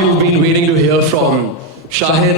You've been waiting to hear from. Shahid,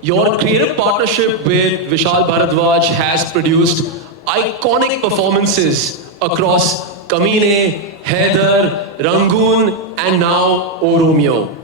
your creative partnership with Vishal Bharadwaj has produced iconic performances across Kameene, Haider, Rangoon and now O Romeo.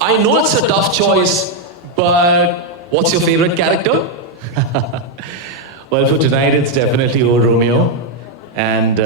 I know it's a tough choice, but what's your favorite character? Well, for tonight it's definitely O Romeo, and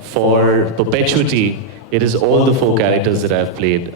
for perpetuity it is all the four characters that I've played.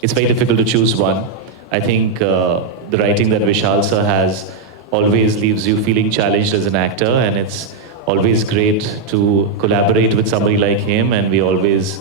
It's very difficult to choose one. I think the writing that Vishal sir has always leaves you feeling challenged as an actor, and it's always great to collaborate with somebody like him, and we always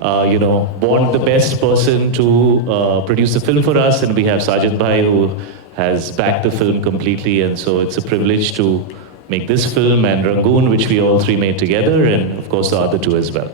want the best person to produce the film for us, and we have Sajid Bhai who has backed the film completely, and so it's a privilege to make this film and Rangoon, which we all three made together, and of course the other two as well.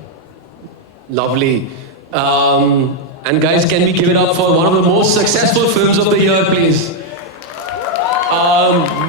Lovely. And guys, can we give it up for one of the most successful films of the year, please?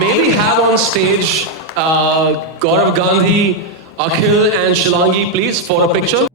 May we have on stage Gaurav Gandhi, Akhil and Shilangi, please, for a picture.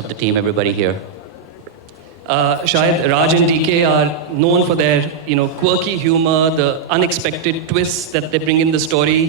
of the team, everybody here. Shayad, Raj and DK are known for their, quirky humor, the unexpected twists that they bring in the story.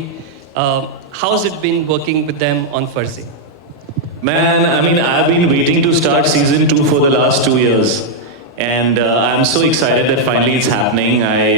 How's it been working with them on Farzi? Man, I mean, I've been waiting to start season 2 for the last 2 years. And I'm so excited that finally it's happening. I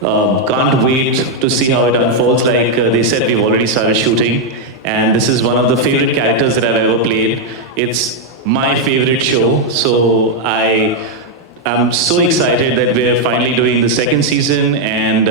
can't wait to see how it unfolds. Like they said, we've already started shooting. And this is one of the favorite characters that I've ever played. It's my favorite show. So I'm so excited that we're finally doing the second season. And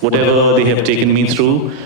whatever they have taken me through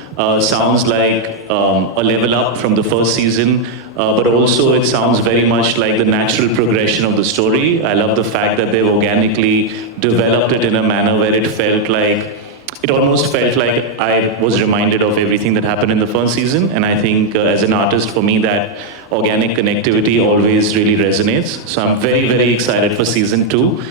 sounds like a level up from the first season. But also it sounds very much like the natural progression of the story. I love the fact that they've organically developed it in a manner where it almost felt like I was reminded of everything that happened in the first season. And I think as an artist, for me, that organic connectivity always really resonates. So I'm very, very excited for season 2.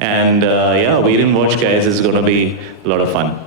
And yeah, wait and watch, guys. It's going to be a lot of fun.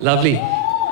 Lovely.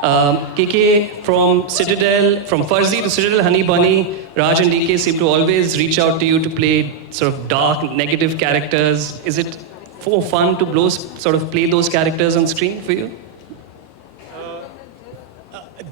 KK, from Citadel, from Farzi to Citadel, Honey Bunny, Raj and DK seem to always reach out to you to play sort of dark, negative characters. Is it for fun to play those characters on screen for you?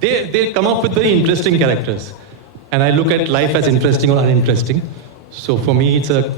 They come up with very interesting characters. And I look at life as interesting or uninteresting. So for me, it's a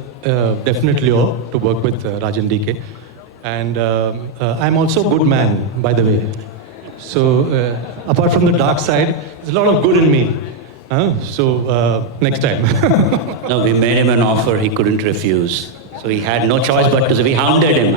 definite lure to work with Raj and DK. And I'm also a good man, by the way. So apart from the dark side, there's a lot of good in me. So next time. No, we made him an offer he couldn't refuse. So he had no choice but to say, we hounded him,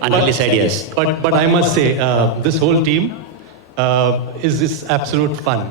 until he said yes. But I must say, this whole team is absolute fun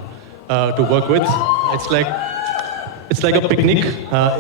to work with. It's like a picnic,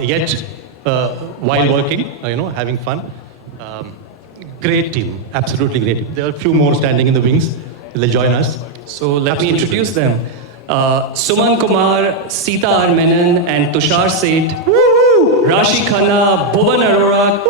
yet while working, having fun. Great team, absolutely great. There are a few more standing in the wings. They'll join us. So let me introduce them. Suman Kumar, Sita R. Menon, and Tushar Seth. Rashi Khanna, Bhuvan Arora,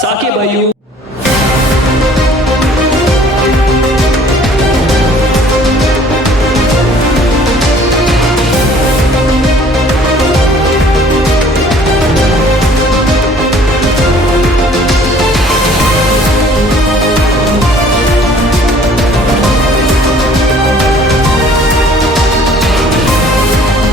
Sakib Ayub.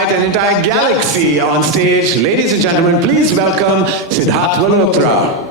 invite an entire galaxy on stage. Ladies and gentlemen, please welcome Siddharth Malhotra.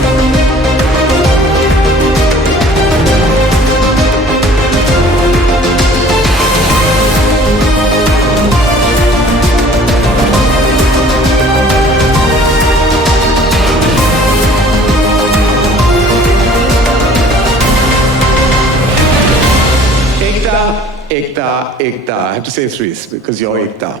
Ekta. I have to say three because you're Ekta.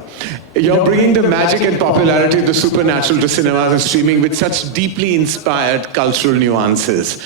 You're bringing the magic and popularity of the supernatural to cinemas and streaming with such deeply inspired cultural nuances.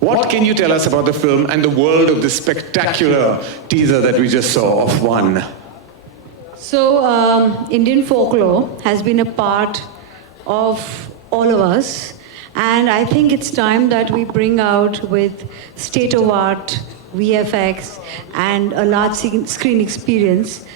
What can you tell us about the film and the world of this spectacular teaser that we just saw of One? So, Indian folklore has been a part of all of us, and I think it's time that we bring out with state-of-art VFX and a large screen experience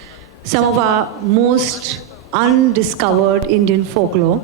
some of our most undiscovered Indian folklore.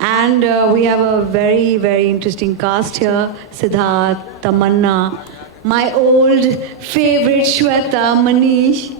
And we have a very, very interesting cast here. Siddharth, Tamanna, my old favorite Shweta, Manish.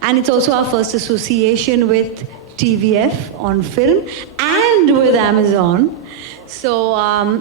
And it's also our first association with TVF on film and with Amazon. So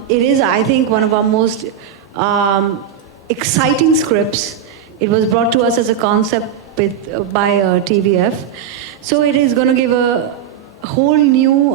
it is, I think, one of our most exciting scripts. It was brought to us as a concept by TVF. So it is going to give a whole new,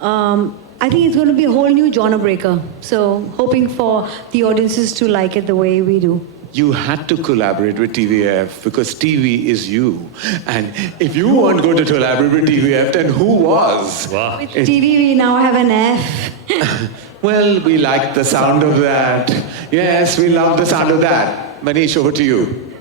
I think it's going to be a whole new genre breaker. So hoping for the audiences to like it the way we do. You had to collaborate with TVF because TV is you. And if you weren't going to collaborate with TVF, then who was? Wow. With TV, we now have an F. Well, we like the sound of that. Yes, we love the sound of that. Manish, over to you.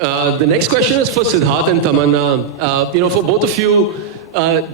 The next question is for Siddharth and Tamanna. For both of you,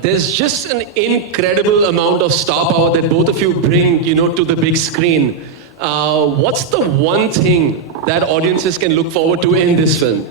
there's just an incredible amount of star power that both of you bring, to the big screen. What's the one thing that audiences can look forward to in this film?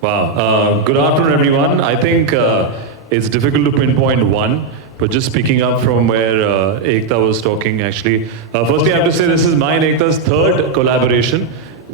Wow. Good afternoon, everyone. I think it's difficult to pinpoint one. But just picking up from where Ekta was talking, actually. Firstly, I have to say this is mine and Ekta's third collaboration.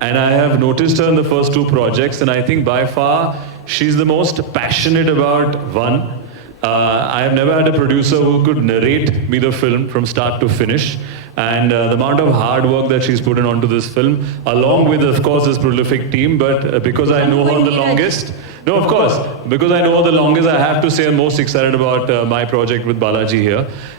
And I have noticed her in the first two projects. And I think by far, she's the most passionate about One. I have never had a producer who could narrate me the film from start to finish. And the amount of hard work that she's put in onto this film, along with, of course, this prolific team. But because I know her the longest... No, of course. Because I know her the longest, I have to say I'm most excited about my project with Balaji here.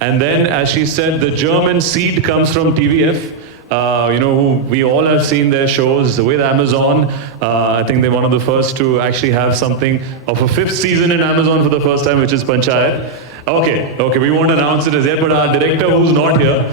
And then, as she said, the German seed comes from TVF. Who we all have seen their shows with Amazon. I think they're one of the first to actually have something of a fifth season in Amazon for the first time, which is Panchayat. Okay, we won't announce it as yet, but our director who's not here,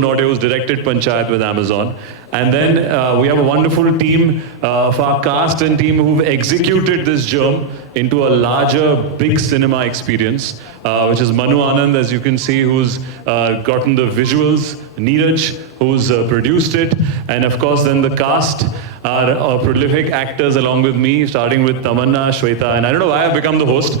who's directed Panchayat with Amazon. And then we have a wonderful team of our cast and team who've executed this germ into a larger, big cinema experience, which is Manu Anand, as you can see, who's gotten the visuals, Neeraj, who's produced it, and of course then the cast are prolific actors along with me, starting with Tamanna, Shweta, and I don't know why I've become the host,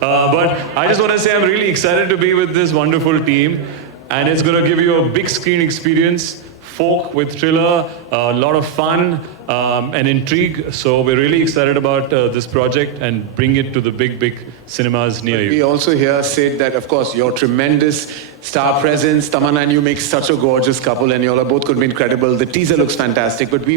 but I just want to say I'm really excited to be with this wonderful team, and it's going to give you a big screen experience, folk with thriller, a lot of fun and intrigue. So we're really excited about this project and bring it to the big cinemas near you. We also hear Sid that, of course, your tremendous star presence, Tamanna and you make such a gorgeous couple and you all are both going to be incredible. The teaser looks fantastic, but we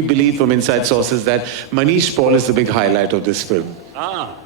believe from inside sources that Manish Paul is the big highlight of this film.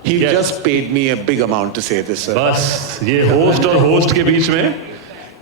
He just paid me a big amount to say this, sir. बस ये host और host के बीच में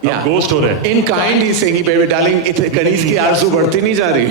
Yeah. Ghost हो रहे. In kind, he's saying, baby darling, कनीज की आरज़ू बढ़ती नहीं जा रही.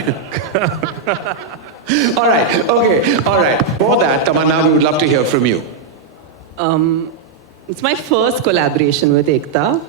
All right. For that, Tamanna, we would love to hear from you. It's my first collaboration with Ekta.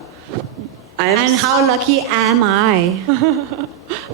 And how lucky am I?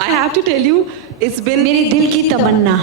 I have to tell you, it's been मेरे दिल की तमन्ना.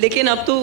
लेकिन अब तो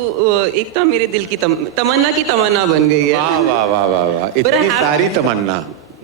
एक था मेरे दिल की तमन्ना की तमन्ना बन गई है. वाह वाह वाह वाह वाह, इतनी सारी तमन्ना.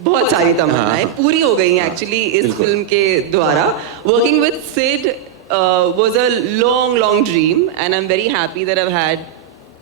बहुत सारी तमन्नाएं पूरी हो गई हैं एक्चुअली इस फिल्म के द्वारा. Working with Sid was a long dream, and I'm very happy that I've had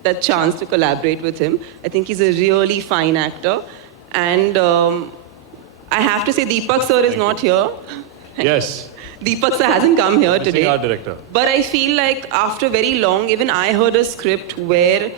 that chance to collaborate with him. I think he's a really fine actor, and I have to say Deepak sir is not here. Yes. Deepak sir hasn't come here today. Art director. But I feel like after very long, even I heard a script where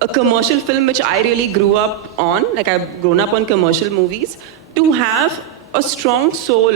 a commercial film which I really grew up on, like I've grown up on commercial movies, to have a strong soul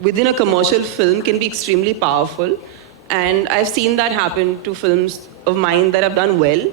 within a commercial film can be extremely powerful. And I've seen that happen to films of mine that have done well.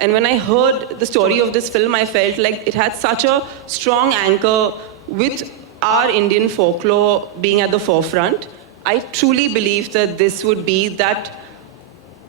And when I heard the story of this film, I felt like it had such a strong anchor with our Indian folklore being at the forefront. I truly believe that this would be that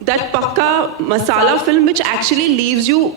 pakka masala film which actually leaves you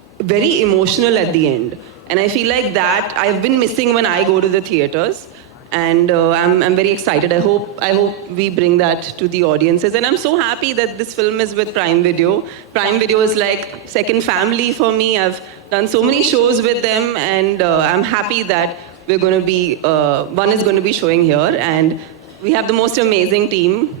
very emotional at the end. And I feel like that I've been missing when I go to the theaters. And I'm very excited. I hope we bring that to the audiences. And I'm so happy that this film is with Prime Video. Prime Video is like second family for me. I've done so many shows with them, and I'm happy that we're going to be, one is going to be showing here. And we have the most amazing team,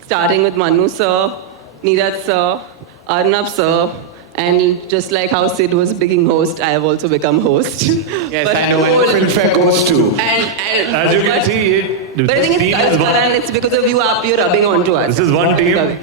starting with Manu sir, Neeraj sir, Arnab sir, and just like how Sid was being host, I have also become host. Yes, I know, and Filmfare goes too. As you can see, But I think it's because of you, you're rubbing onto us. This is one team.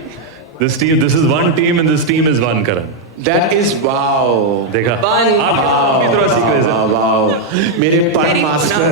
This is one team, and this team is one, Karan. That is wow. देखा? Wow. Mere Pan Master.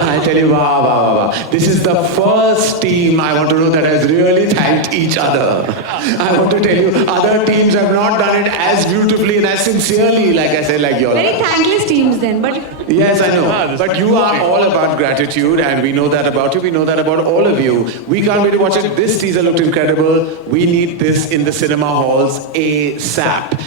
I tell you, wow. This is the first team I want to know that has really thanked each other. I want to tell you, other teams have not done it as beautifully and as sincerely, like I said, like you all. Very thankless teams then, but... Yes, I know. But you are all about gratitude, and we know that about you. We know that about all of you. We can't wait to watch it. This teaser looked incredible. We need this in the cinema halls ASAP.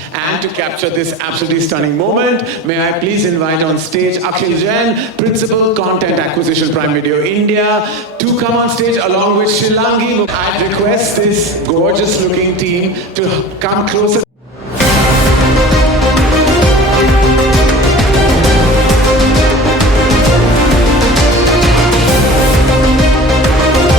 And to capture this absolutely stunning moment, may I please invite on stage Akhil Jain, Principal Content Acquisition Prime Video India, to come on stage along with Shilangi. I'd request this gorgeous looking team to come closer.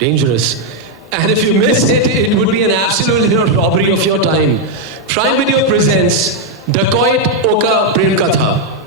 Dangerous. And if you miss it, it would be an absolute robbery of your time. Prime Video presents Dacoit Oka Prem Katha.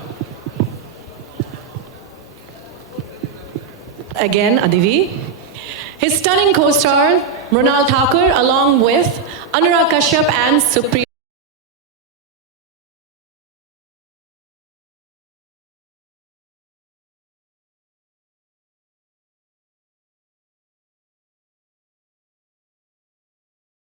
Again, Adivi. His stunning co-star, Mrunal Thakur, along with Anurag Kashyap and Supriya.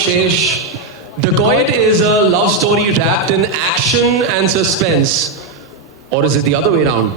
Shesh, Dacoit is a love story wrapped in action and suspense. Or is it the other way around?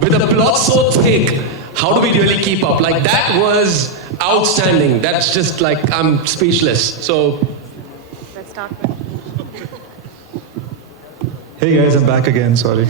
With a plot so thick, how do we really keep up? Like, that was outstanding. That's just like, I'm speechless. So, Let's start Hey guys, I'm back again, sorry.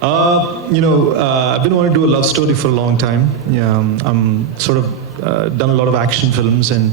I've been wanting to do a love story for a long time. Yeah, I'm sort of done a lot of action films, and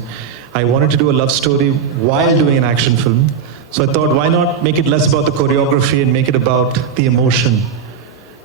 I wanted to do a love story while doing an action film. So I thought, why not make it less about the choreography and make it about the emotion?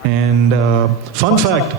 And fun fact,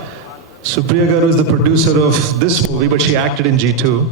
Supriya Garu is the producer of this movie, but she acted in G2.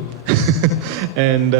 And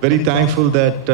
very thankful that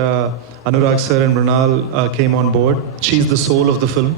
Anurag sir and Mrunal came on board. She's the soul of the film.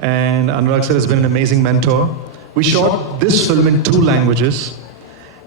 And Anurag sir has been an amazing mentor. We shot this film in 2 languages.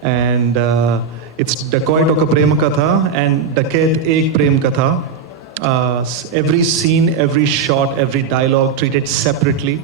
And it's Dacoit Oka Prem Katha and Daket Ek Prem Katha. Every scene, every shot, every dialogue treated separately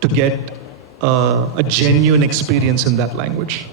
to get a genuine experience in that language.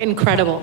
Incredible.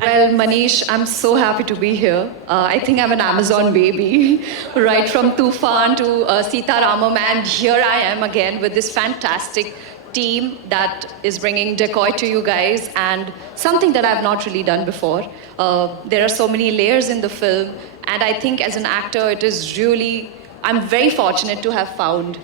Well, Manish, I'm so happy to be here. I think I'm an Amazon baby, right from Tufan to Sita Ramam, and here I am again with this fantastic team that is bringing Dacoit to you guys, and something that I've not really done before. There are so many layers in the film, and I think as an actor, it is really, I'm very fortunate to have found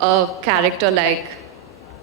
a character like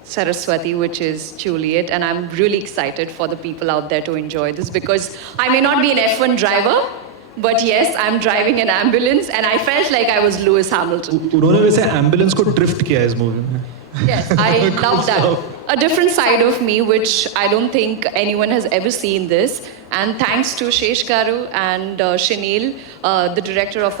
Saraswati, which is Juliet, and I'm really excited for the people out there to enjoy this, because I may not be an F1 driver, but yes, I'm driving an ambulance, and I felt like I was Lewis Hamilton. उन्होंने वैसे ambulance को drift किया है इस movie में. Yes, I love that. A different side of me, which I don't think anyone has ever seen this. And thanks to Shesh Garu and Shanil, the director of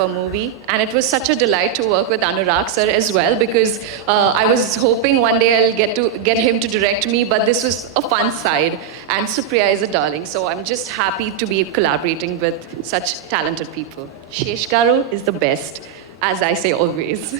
our movie. And it was such a delight to work with Anurag sir as well, because I was hoping one day I'll get him to direct me, but this was a fun side. And Supriya is a darling, so I'm just happy to be collaborating with such talented people. Shesh Garu is the best, as I say always.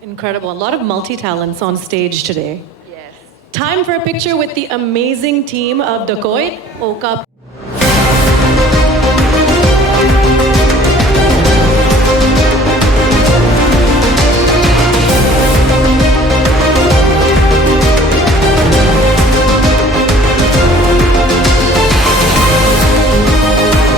Incredible. A lot of multi-talents on stage today. Yes. Time for a picture with the amazing team of Dacoit, Oka.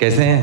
कैसे हैं?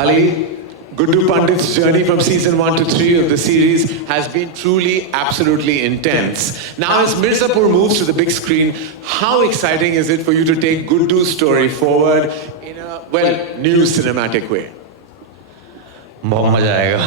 Ali, Guddu Pandit's journey from season 1 to 3 of the series has been truly, absolutely intense. Now as Mirzapur moves to the big screen, how exciting is it for you to take Guddu's story forward in a, well, new cinematic way? बहुत मजा आएगा.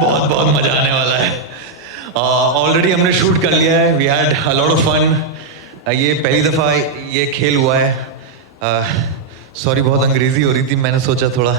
बहुत मजा आने वाला है. Already हमने shoot कर लिया है. We had a lot of fun. ये पहली दफा ये खेल हुआ है. सॉरी बहुत अंग्रेजी हो रही थी, मैंने सोचा थोड़ा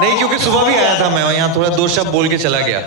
नहीं, क्योंकि सुबह भी आया था मैं यहाँ, थोड़ा 2 शब्द बोल के चला गया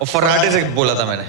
और फर्राटे से बोला था मैंने.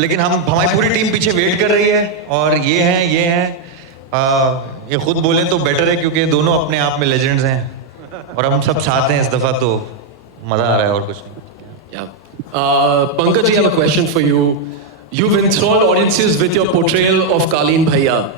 लेकिन हमारी पूरी टीम पीछे वेट कर रही है और ये हैं ये खुद बोले तो बेटर है, क्योंकि दोनों अपने आप में लेजेंड्स हैं और हम सब साथ हैं इस दफा, तो मजा आ रहा है और कुछ नहीं. Yeah. Pankaj, I have a question for you. You've enthralled audiences with your portrayal of Kaleen Bhaiya,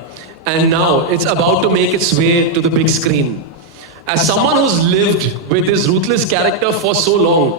and now it's about to make its way to the big screen. As someone who's lived with this ruthless character for so long,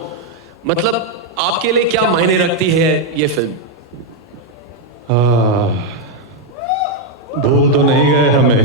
मतलब आपके लिए क्या मायने रखती है ये film? भूल तो नहीं गए हमें.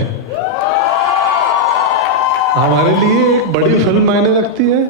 हमारे लिए एक बड़ी फिल्म मायने रखती है,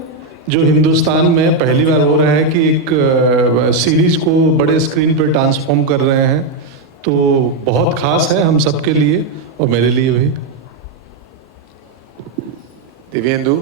जो हिंदुस्तान में पहली बार हो रहा है कि एक सीरीज को बड़े स्क्रीन पर ट्रांसफॉर्म कर रहे हैं. तो बहुत खास है हम सबके लिए और मेरे लिए भी. Divyendu,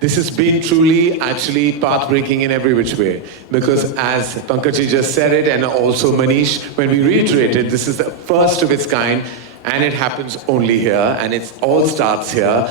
this has been truly actually path-breaking in every which way, because as Pankaj just said it, and also Manish, when we reiterated, this is the first of its kind, and it happens only here, and it all starts here.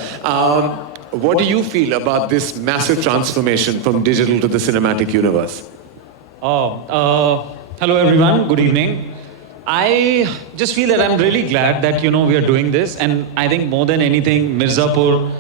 What do you feel about this massive transformation from digital to the cinematic universe? Hello everyone, good evening. I just feel that I'm really glad that we are doing this, and I think more than anything, Mirzapur,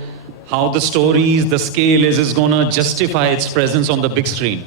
how the stories, the scale is going to justify its presence on the big screen.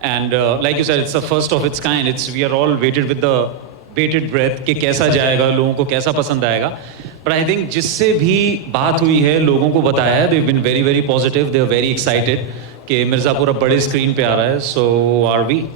And like you said, it's the first of its kind. We are all waited with the bated breath कि कैसा जाएगा, लोगों को कैसा पसंद आएगा. But I think जिससे भी बात हुई है, लोगों को बताया है, they've been very, very positive. They are very excited कि मिर्ज़ापुर अब बड़े स्क्रीन पे आ रहा है. So are we?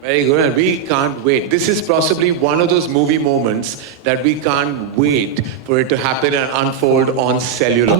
Very good, and we can't wait. This is possibly one of those movie moments that we can't wait for it to happen and unfold on cellular.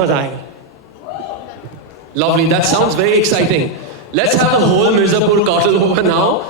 Lovely, that sounds very exciting. Let's have the whole Mirzapur cartel over now.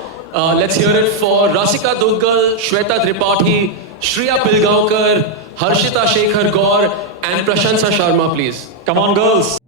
Let's hear it for Rasika Duggal, Shweta Tripathi, Shriya Pilgaonkar, Harshita Shekhar Gaur, and Prashansa Sharma, please. Come on, girls.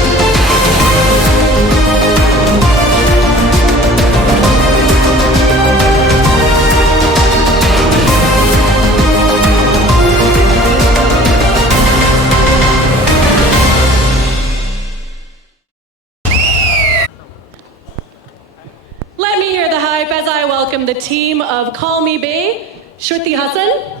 The team of Call Me Bae, Shruti Hassan.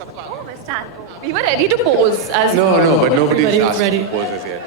Oh, we're stand. We were ready to pose as No, but nobody's Everybody was asked ready. to pose as yet.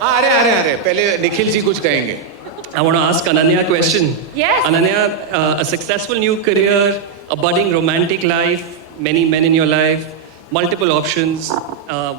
अरे पहले निखिल जी कुछ कहेंगे. I want to ask Ananya a question. Yes. Ananya, a successful new career, a budding romantic life, many men in your life, multiple options.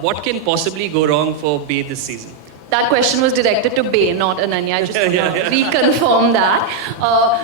What can possibly go wrong for Bae this season? That question was directed to Bae, not Ananya. I just want to reconfirm that.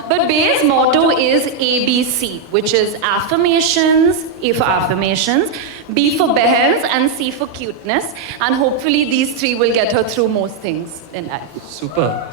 But Bae's motto is ABC, which is affirmations, A for affirmations, B for behens, and C for cuteness. And hopefully these three will get her through most things in life. Super.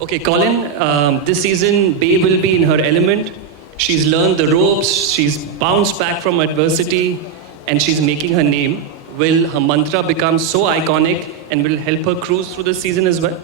Okay, Colin, this season Bae will be in her element. She's learned the ropes, she's bounced back from adversity, and she's making her name. Will her mantra become so iconic and will help her cruise through the season as well?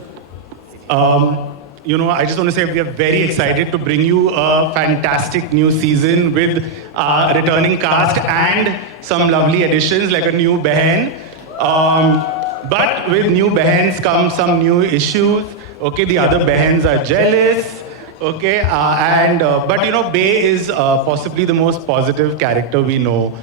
I just want to say we are very excited to bring you a fantastic new season with a returning cast and some lovely additions like a new Behen. But with new Behens come some new issues. Okay, the other Behens are jealous. Okay, but Bae is possibly the most positive character we know.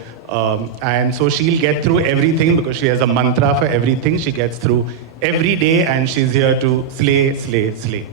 And so she'll get through everything because she has a mantra for everything. She gets through every day and she's here to slay, slay, slay.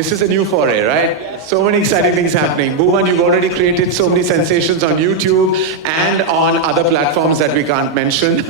This is a new foray, right? So many exciting things happening. Bhuvan, you've already created so many sensations on YouTube and on other platforms that we can't mention.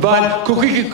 But Kuki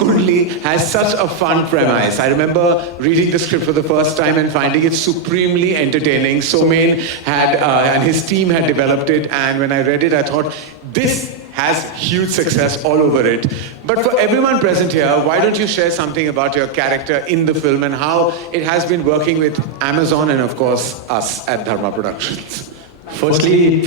Kundli has such a fun premise. I remember reading the script for the first time and finding it supremely entertaining. Somain had, and his team had developed it, and when I read it, I thought, this has huge success all over it. But for everyone present here, why don't you share something about your character in the film and how it has been working with Amazon and of course us at Dharma Productions? Firstly, it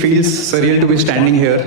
feels surreal to be standing here.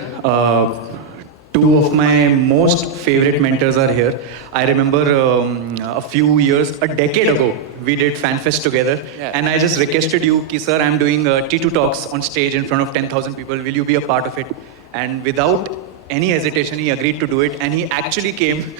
Two of my most favorite mentors are here. I remember a decade ago, we did FanFest together. Yeah. And I just requested you, ki, sir, I'm doing T2 talks on stage in front of 10,000 people. Will you be a part of it? And without any hesitation, he agreed to do it, and he actually came.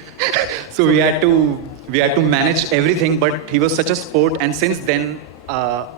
So we had to manage everything, but he was such a sport, and since then,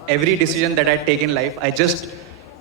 every decision that I take in life, I just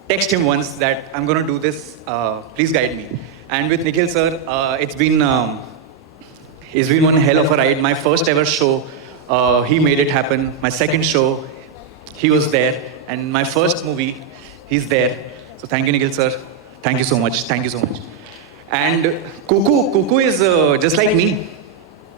text him once that I'm going to do this, please guide me. And with Nikhil sir, it's been one hell of a ride. My first ever show, he made it happen. My second show, he was there. And my first movie, he's there. So thank you, Nikhil sir. Thank you so much. Thank you so much. And Cuckoo is just like me.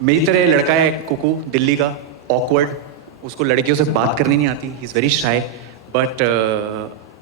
मेरी तरह लड़का है कुकू, दिल्ली का, awkward. उसको लड़कियों से बात करनी नहीं आती. He's very shy. But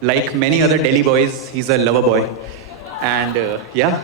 like many other Delhi boys, he's a lover boy. And yeah,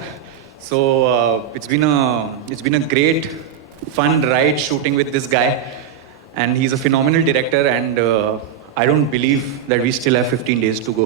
so it's been a great, fun ride shooting with this guy. And he's a phenomenal director. And I don't believe that we still have 15 days to go.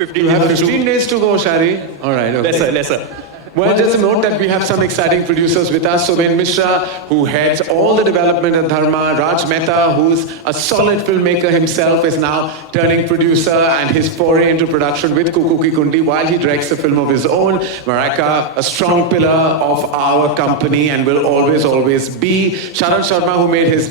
15 you have 15 days to go, Shari. All right. Okay. Lesser. Well, just a note that we have some exciting producers with us. Soben Mishra, who heads all the development at Dharma. Raj Mehta, who's a solid filmmaker himself, is now turning producer and his foray into production with Kuku Ki Kundi while he directs a film of his own. Marika, a strong pillar of our company and will always be. Sharan Sharma, who made his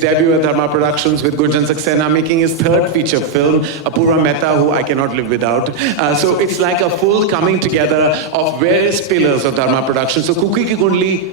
debut at Dharma Productions with Gunjan Saxena, making his third feature film. Apurva Mehta, who I cannot live without. So it's like a full coming together of various pillars of Dharma Productions. So Kuku Ki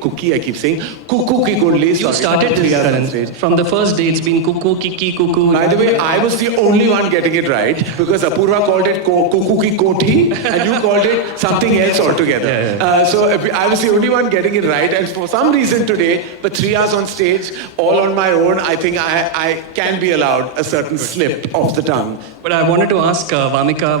Kuki, I keep saying, Kuku Ki Kundli. You started this, Karan. From the first day, it's been Kuku, Kiki, Kuku. By the way, I was the only one getting it right because Apurva called it Kuku Ki Koti and you called it something else altogether. So I was the only one getting it right, and for some reason today, but 3 hours on stage, all on my own, I think I can be allowed a certain slip of the tongue. But I wanted to ask Vamika.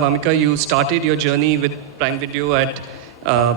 Vamika, you started your journey with Prime Video at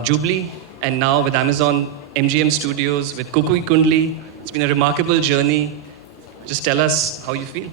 Jubilee, and now with Amazon MGM Studios, with Kuku Ki Kundli. It's been a remarkable journey. Just tell us how you feel.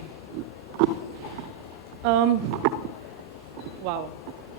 Wow.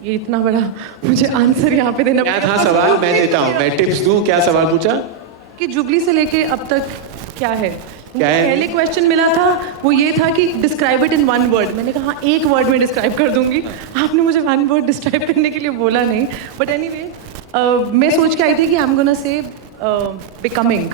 ये इतना बड़ा मुझे answer यहाँ पे देना क्या था सवाल? मैं देता हूँ. मैं टिप्स दूँ. क्या सवाल पूछा? कि जुबली से लेके अब तक क्या है? क्या है? पहले क्वेश्चन मिला था वो ये था कि describe it in one word. मैंने कहा एक वर्ड में डिस्क्राइब कर दूंगी. आपने मुझे वन वर्ड डिस्क्राइब करने के लिए बोला नहीं. बट एनीवे मैं सोच के आई थी कि I am gonna say becoming.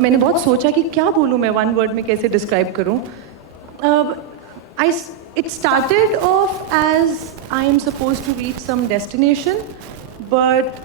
मैंने बहुत सोचा कि क्या बोलूँ मैं वन वर्ड में कैसे डिस्क्राइब करूँ. It started off as I am supposed to reach some destination, but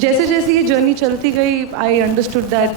जैसे जैसे ये journey चलती गई, I understood that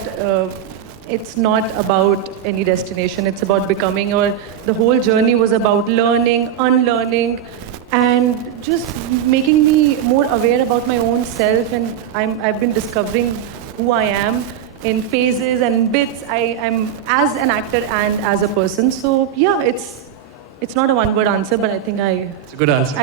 it's not about any destination, it's about becoming, or the whole journey was about learning, unlearning, and just making me more aware about my own self, and I've been discovering who I am in phases and bits. I'm as an actor and as a person. So yeah, it's not a one-word answer, but I think it's a good answer.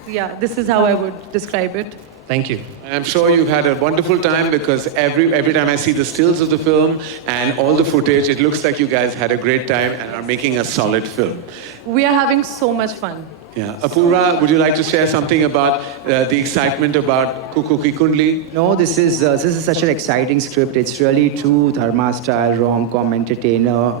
This is how I would describe it. Thank you. And I'm sure you've had a wonderful time because every time I see the stills of the film and all the footage, it looks like you guys had a great time and are making a solid film. We are having so much fun. Yeah. Apurva, would you like to share something about the excitement about Kuku Ki Kundli? No, this is such an exciting script. It's really true Dharma style, rom-com, entertainer,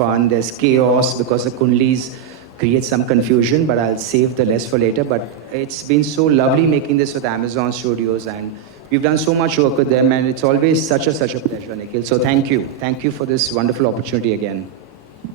fun. There's chaos because the Kundlis create some confusion, but I'll save the rest for later. But it's been so lovely making this with Amazon Studios, and we've done so much work with them, and it's always such a pleasure, Nikhil. So thank you for this wonderful opportunity again.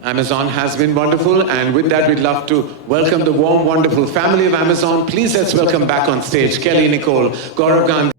Amazon has been wonderful, and with that we'd love to welcome the warm, wonderful family of Amazon. Please let's welcome back on stage Kelly Nicole, Gaurav Gandhi.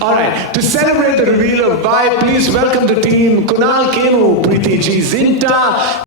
All right, to celebrate the reveal of Bae, please welcome the team, Kunal Kenu, Preeti G. Zinta.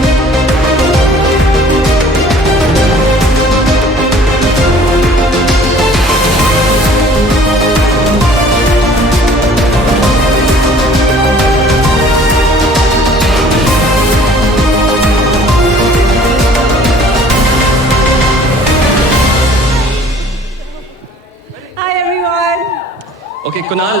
Okay, Kunal,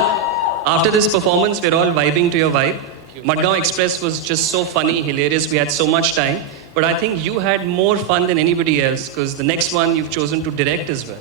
after this performance, we're all vibing to your vibe. Matka Express was just so funny, hilarious. We had so much time. But I think you had more fun than anybody else because the next one you've chosen to direct as well.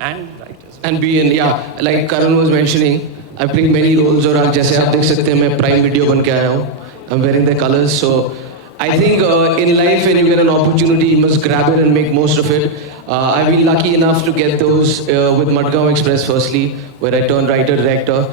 And write as well. And be in, yeah, like Karan was mentioning, I played many roles और आज जैसे आप देख सकते हैं मैं Prime Video बन के आया हूँ. I'm wearing the colors, so I think in life when you get an opportunity, you must grab it and make most of it. I've been lucky enough to get those with Matka Express firstly, where I turned writer-director.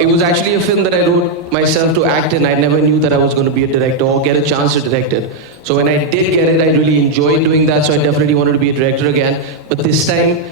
It was actually a film that I wrote myself to act in. I never knew that I was going to be a director or get a chance to direct it. So when I did get it, I really enjoyed doing that, so I definitely wanted to be a director again. But this time,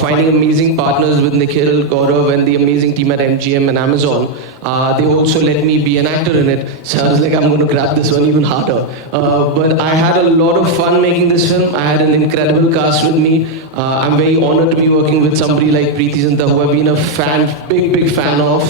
finding amazing partners with Nikhil, Gaurav and the amazing team at MGM and Amazon, they also let me be an actor in it. So I was like, I'm going to grab this one even harder. But I had a lot of fun making this film. I had an incredible cast with me. I'm very honored to be working with somebody like Preeti Zinta, who I've been a fan, big fan of.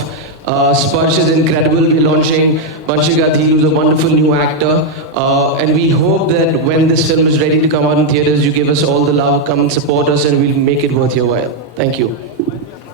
Sparsh is incredible. We're launching Panchayat, who's a wonderful new actor. And we hope that when this film is ready to come out in theaters, you give us all the love, come and support us, and we'll make it worth your while. Thank you.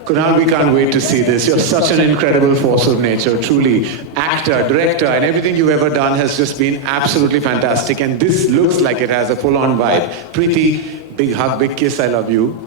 Kunal, we can't wait to see this. You're such an incredible force of nature, truly. Actor, director, and everything you've ever done has just been absolutely fantastic. And this looks like it has a full-on vibe. Preeti, big hug, big kiss, I love you.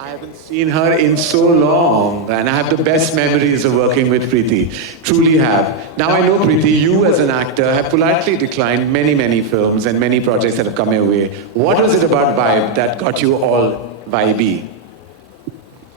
I haven't seen her in so long, and I have the best memories of working with Preeti. Truly have. Now I know, Preeti, you as an actor have politely declined many films and many projects that have come your way. What was it about Vibe that got you all vibey?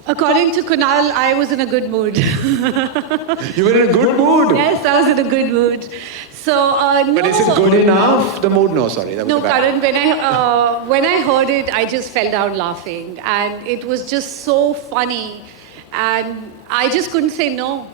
According to Kunal, I was in a good mood. You were in a good mood? Yes, I was in a good mood. So, no. But is it good enough? The mood? No, sorry. That was No, the bad. Karan, when I heard it, I just fell down laughing. And it was just so funny. And I just couldn't say no.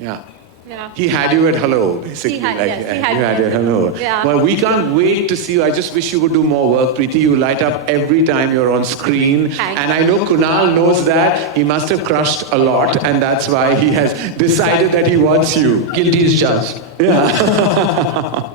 Yeah. Yeah. He had you at hello, basically. He had me you had at hello. Yeah. Well, we can't wait to see you. I just wish you would do more work, Preeti. You light up every time you're on screen. And I know Kunal knows that. He must have crushed a lot, and that's why he has decided that he wants you. Guilty is charged. Yeah.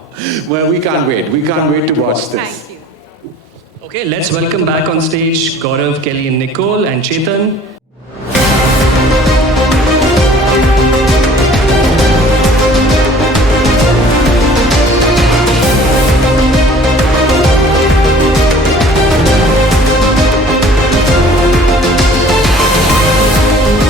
Well, we can't wait. We can't wait to watch this. Thank you. Okay, let's welcome back on stage Gaurav, Kelly and Nicole and Chetan.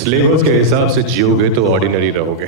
Syllabus के हिसाब से जियोगे तो ordinary रहोगे।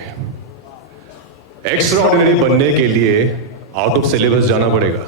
Extra ordinary बनने के लिए out of syllabus जाना पड़ेगा।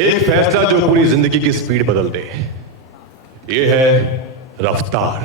एक फैसला जो पूरी जिंदगी की स्पीड बदल दे, ये है रफ्तार।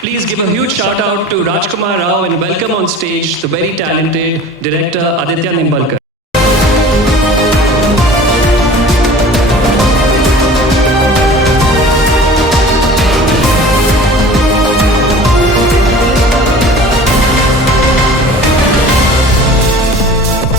Please give a huge shout out to Rajkumar Rao and welcome on stage the very talented director Aditya Nimbalkar.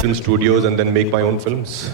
Film studios and then make my own films.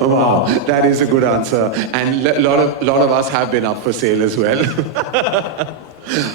Wow, that is a good answer. And a lot of us have been up for sale as well.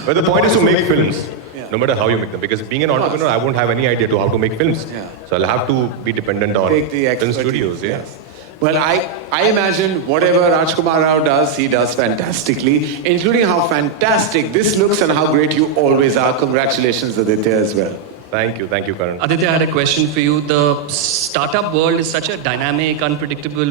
But the point is to make films, no matter how you make them. Because being an entrepreneur, I won't have any idea to how to make films. So I'll have to be dependent on film studios. Yes. Well, I imagine whatever Rajkumar Rao does, he does fantastically, including how fantastic this looks and how great you always are. Congratulations, Aditya, as well. Thank you, Karan. Aditya, I had a question for you. The startup world is such a dynamic, unpredictable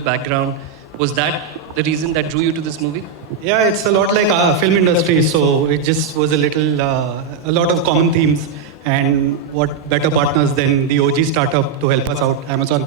background. Was that the reason that drew you to this movie? Yeah, it's a lot like our film industry, so it just was a lot of common themes, and what better partners than the OG startup to help us out, Amazon.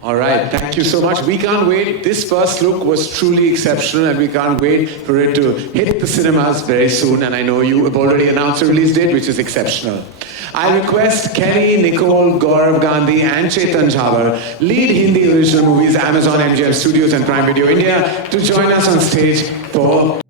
All right, thank you so much. We can't wait. This first look was truly exceptional and we can't wait for it to hit the cinemas very soon. And I know you have already announced a release date, which is exceptional. I request Kelly, Nicole, Gaurav Gandhi and Chetan Jhawar, lead Hindi original movies, Amazon, MGM Studios and Prime Video India, to join us on stage for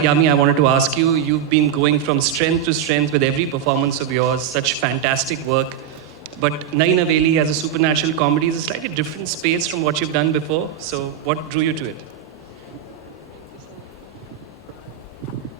Yami, I wanted to ask you, you've been going from strength to strength with every performance of yours, such fantastic work. But Nai Naveli as a supernatural comedy is a slightly different space from what you've done before. So what drew you to it?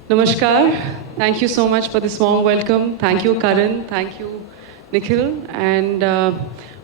Namaskar. Thank you so much for this warm welcome. Thank you, Karan. Thank you, Nikhil. And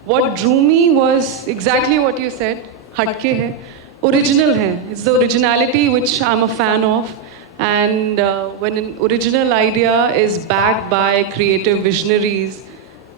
what drew me was exactly what you said. Hatke hai. Original hai. It's the originality which I'm a fan of. And when an original idea is backed by creative visionaries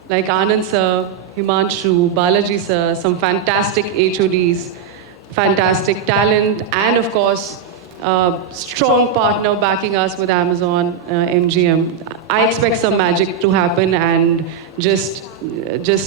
like Anand sir, Himanshu, Balaji sir, some fantastic HODs, fantastic talent, and of course, strong partner backing us with Amazon, MGM. I expect some magic to happen and just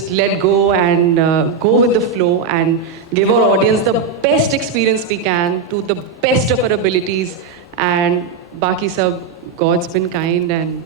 let go and go with the flow and give our audience the best experience we can to the best of our abilities. And Baki sab, God's been kind and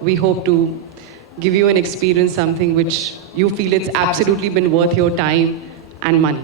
we hope to give you an experience, something which you feel it's absolutely been worth your time and money.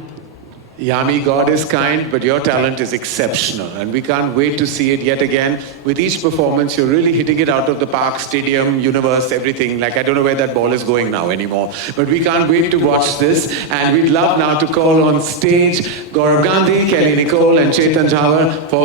Yami, God is kind, but your talent is exceptional. And we can't wait to see it yet again. With each performance, you're really hitting it out of the park, stadium, universe, everything. Like, I don't know where that ball is going now anymore. But we can't wait to watch this. And we'd love now to call on stage Gaurav Gandhi, Kelly Nicole, and Chetan Jhawar for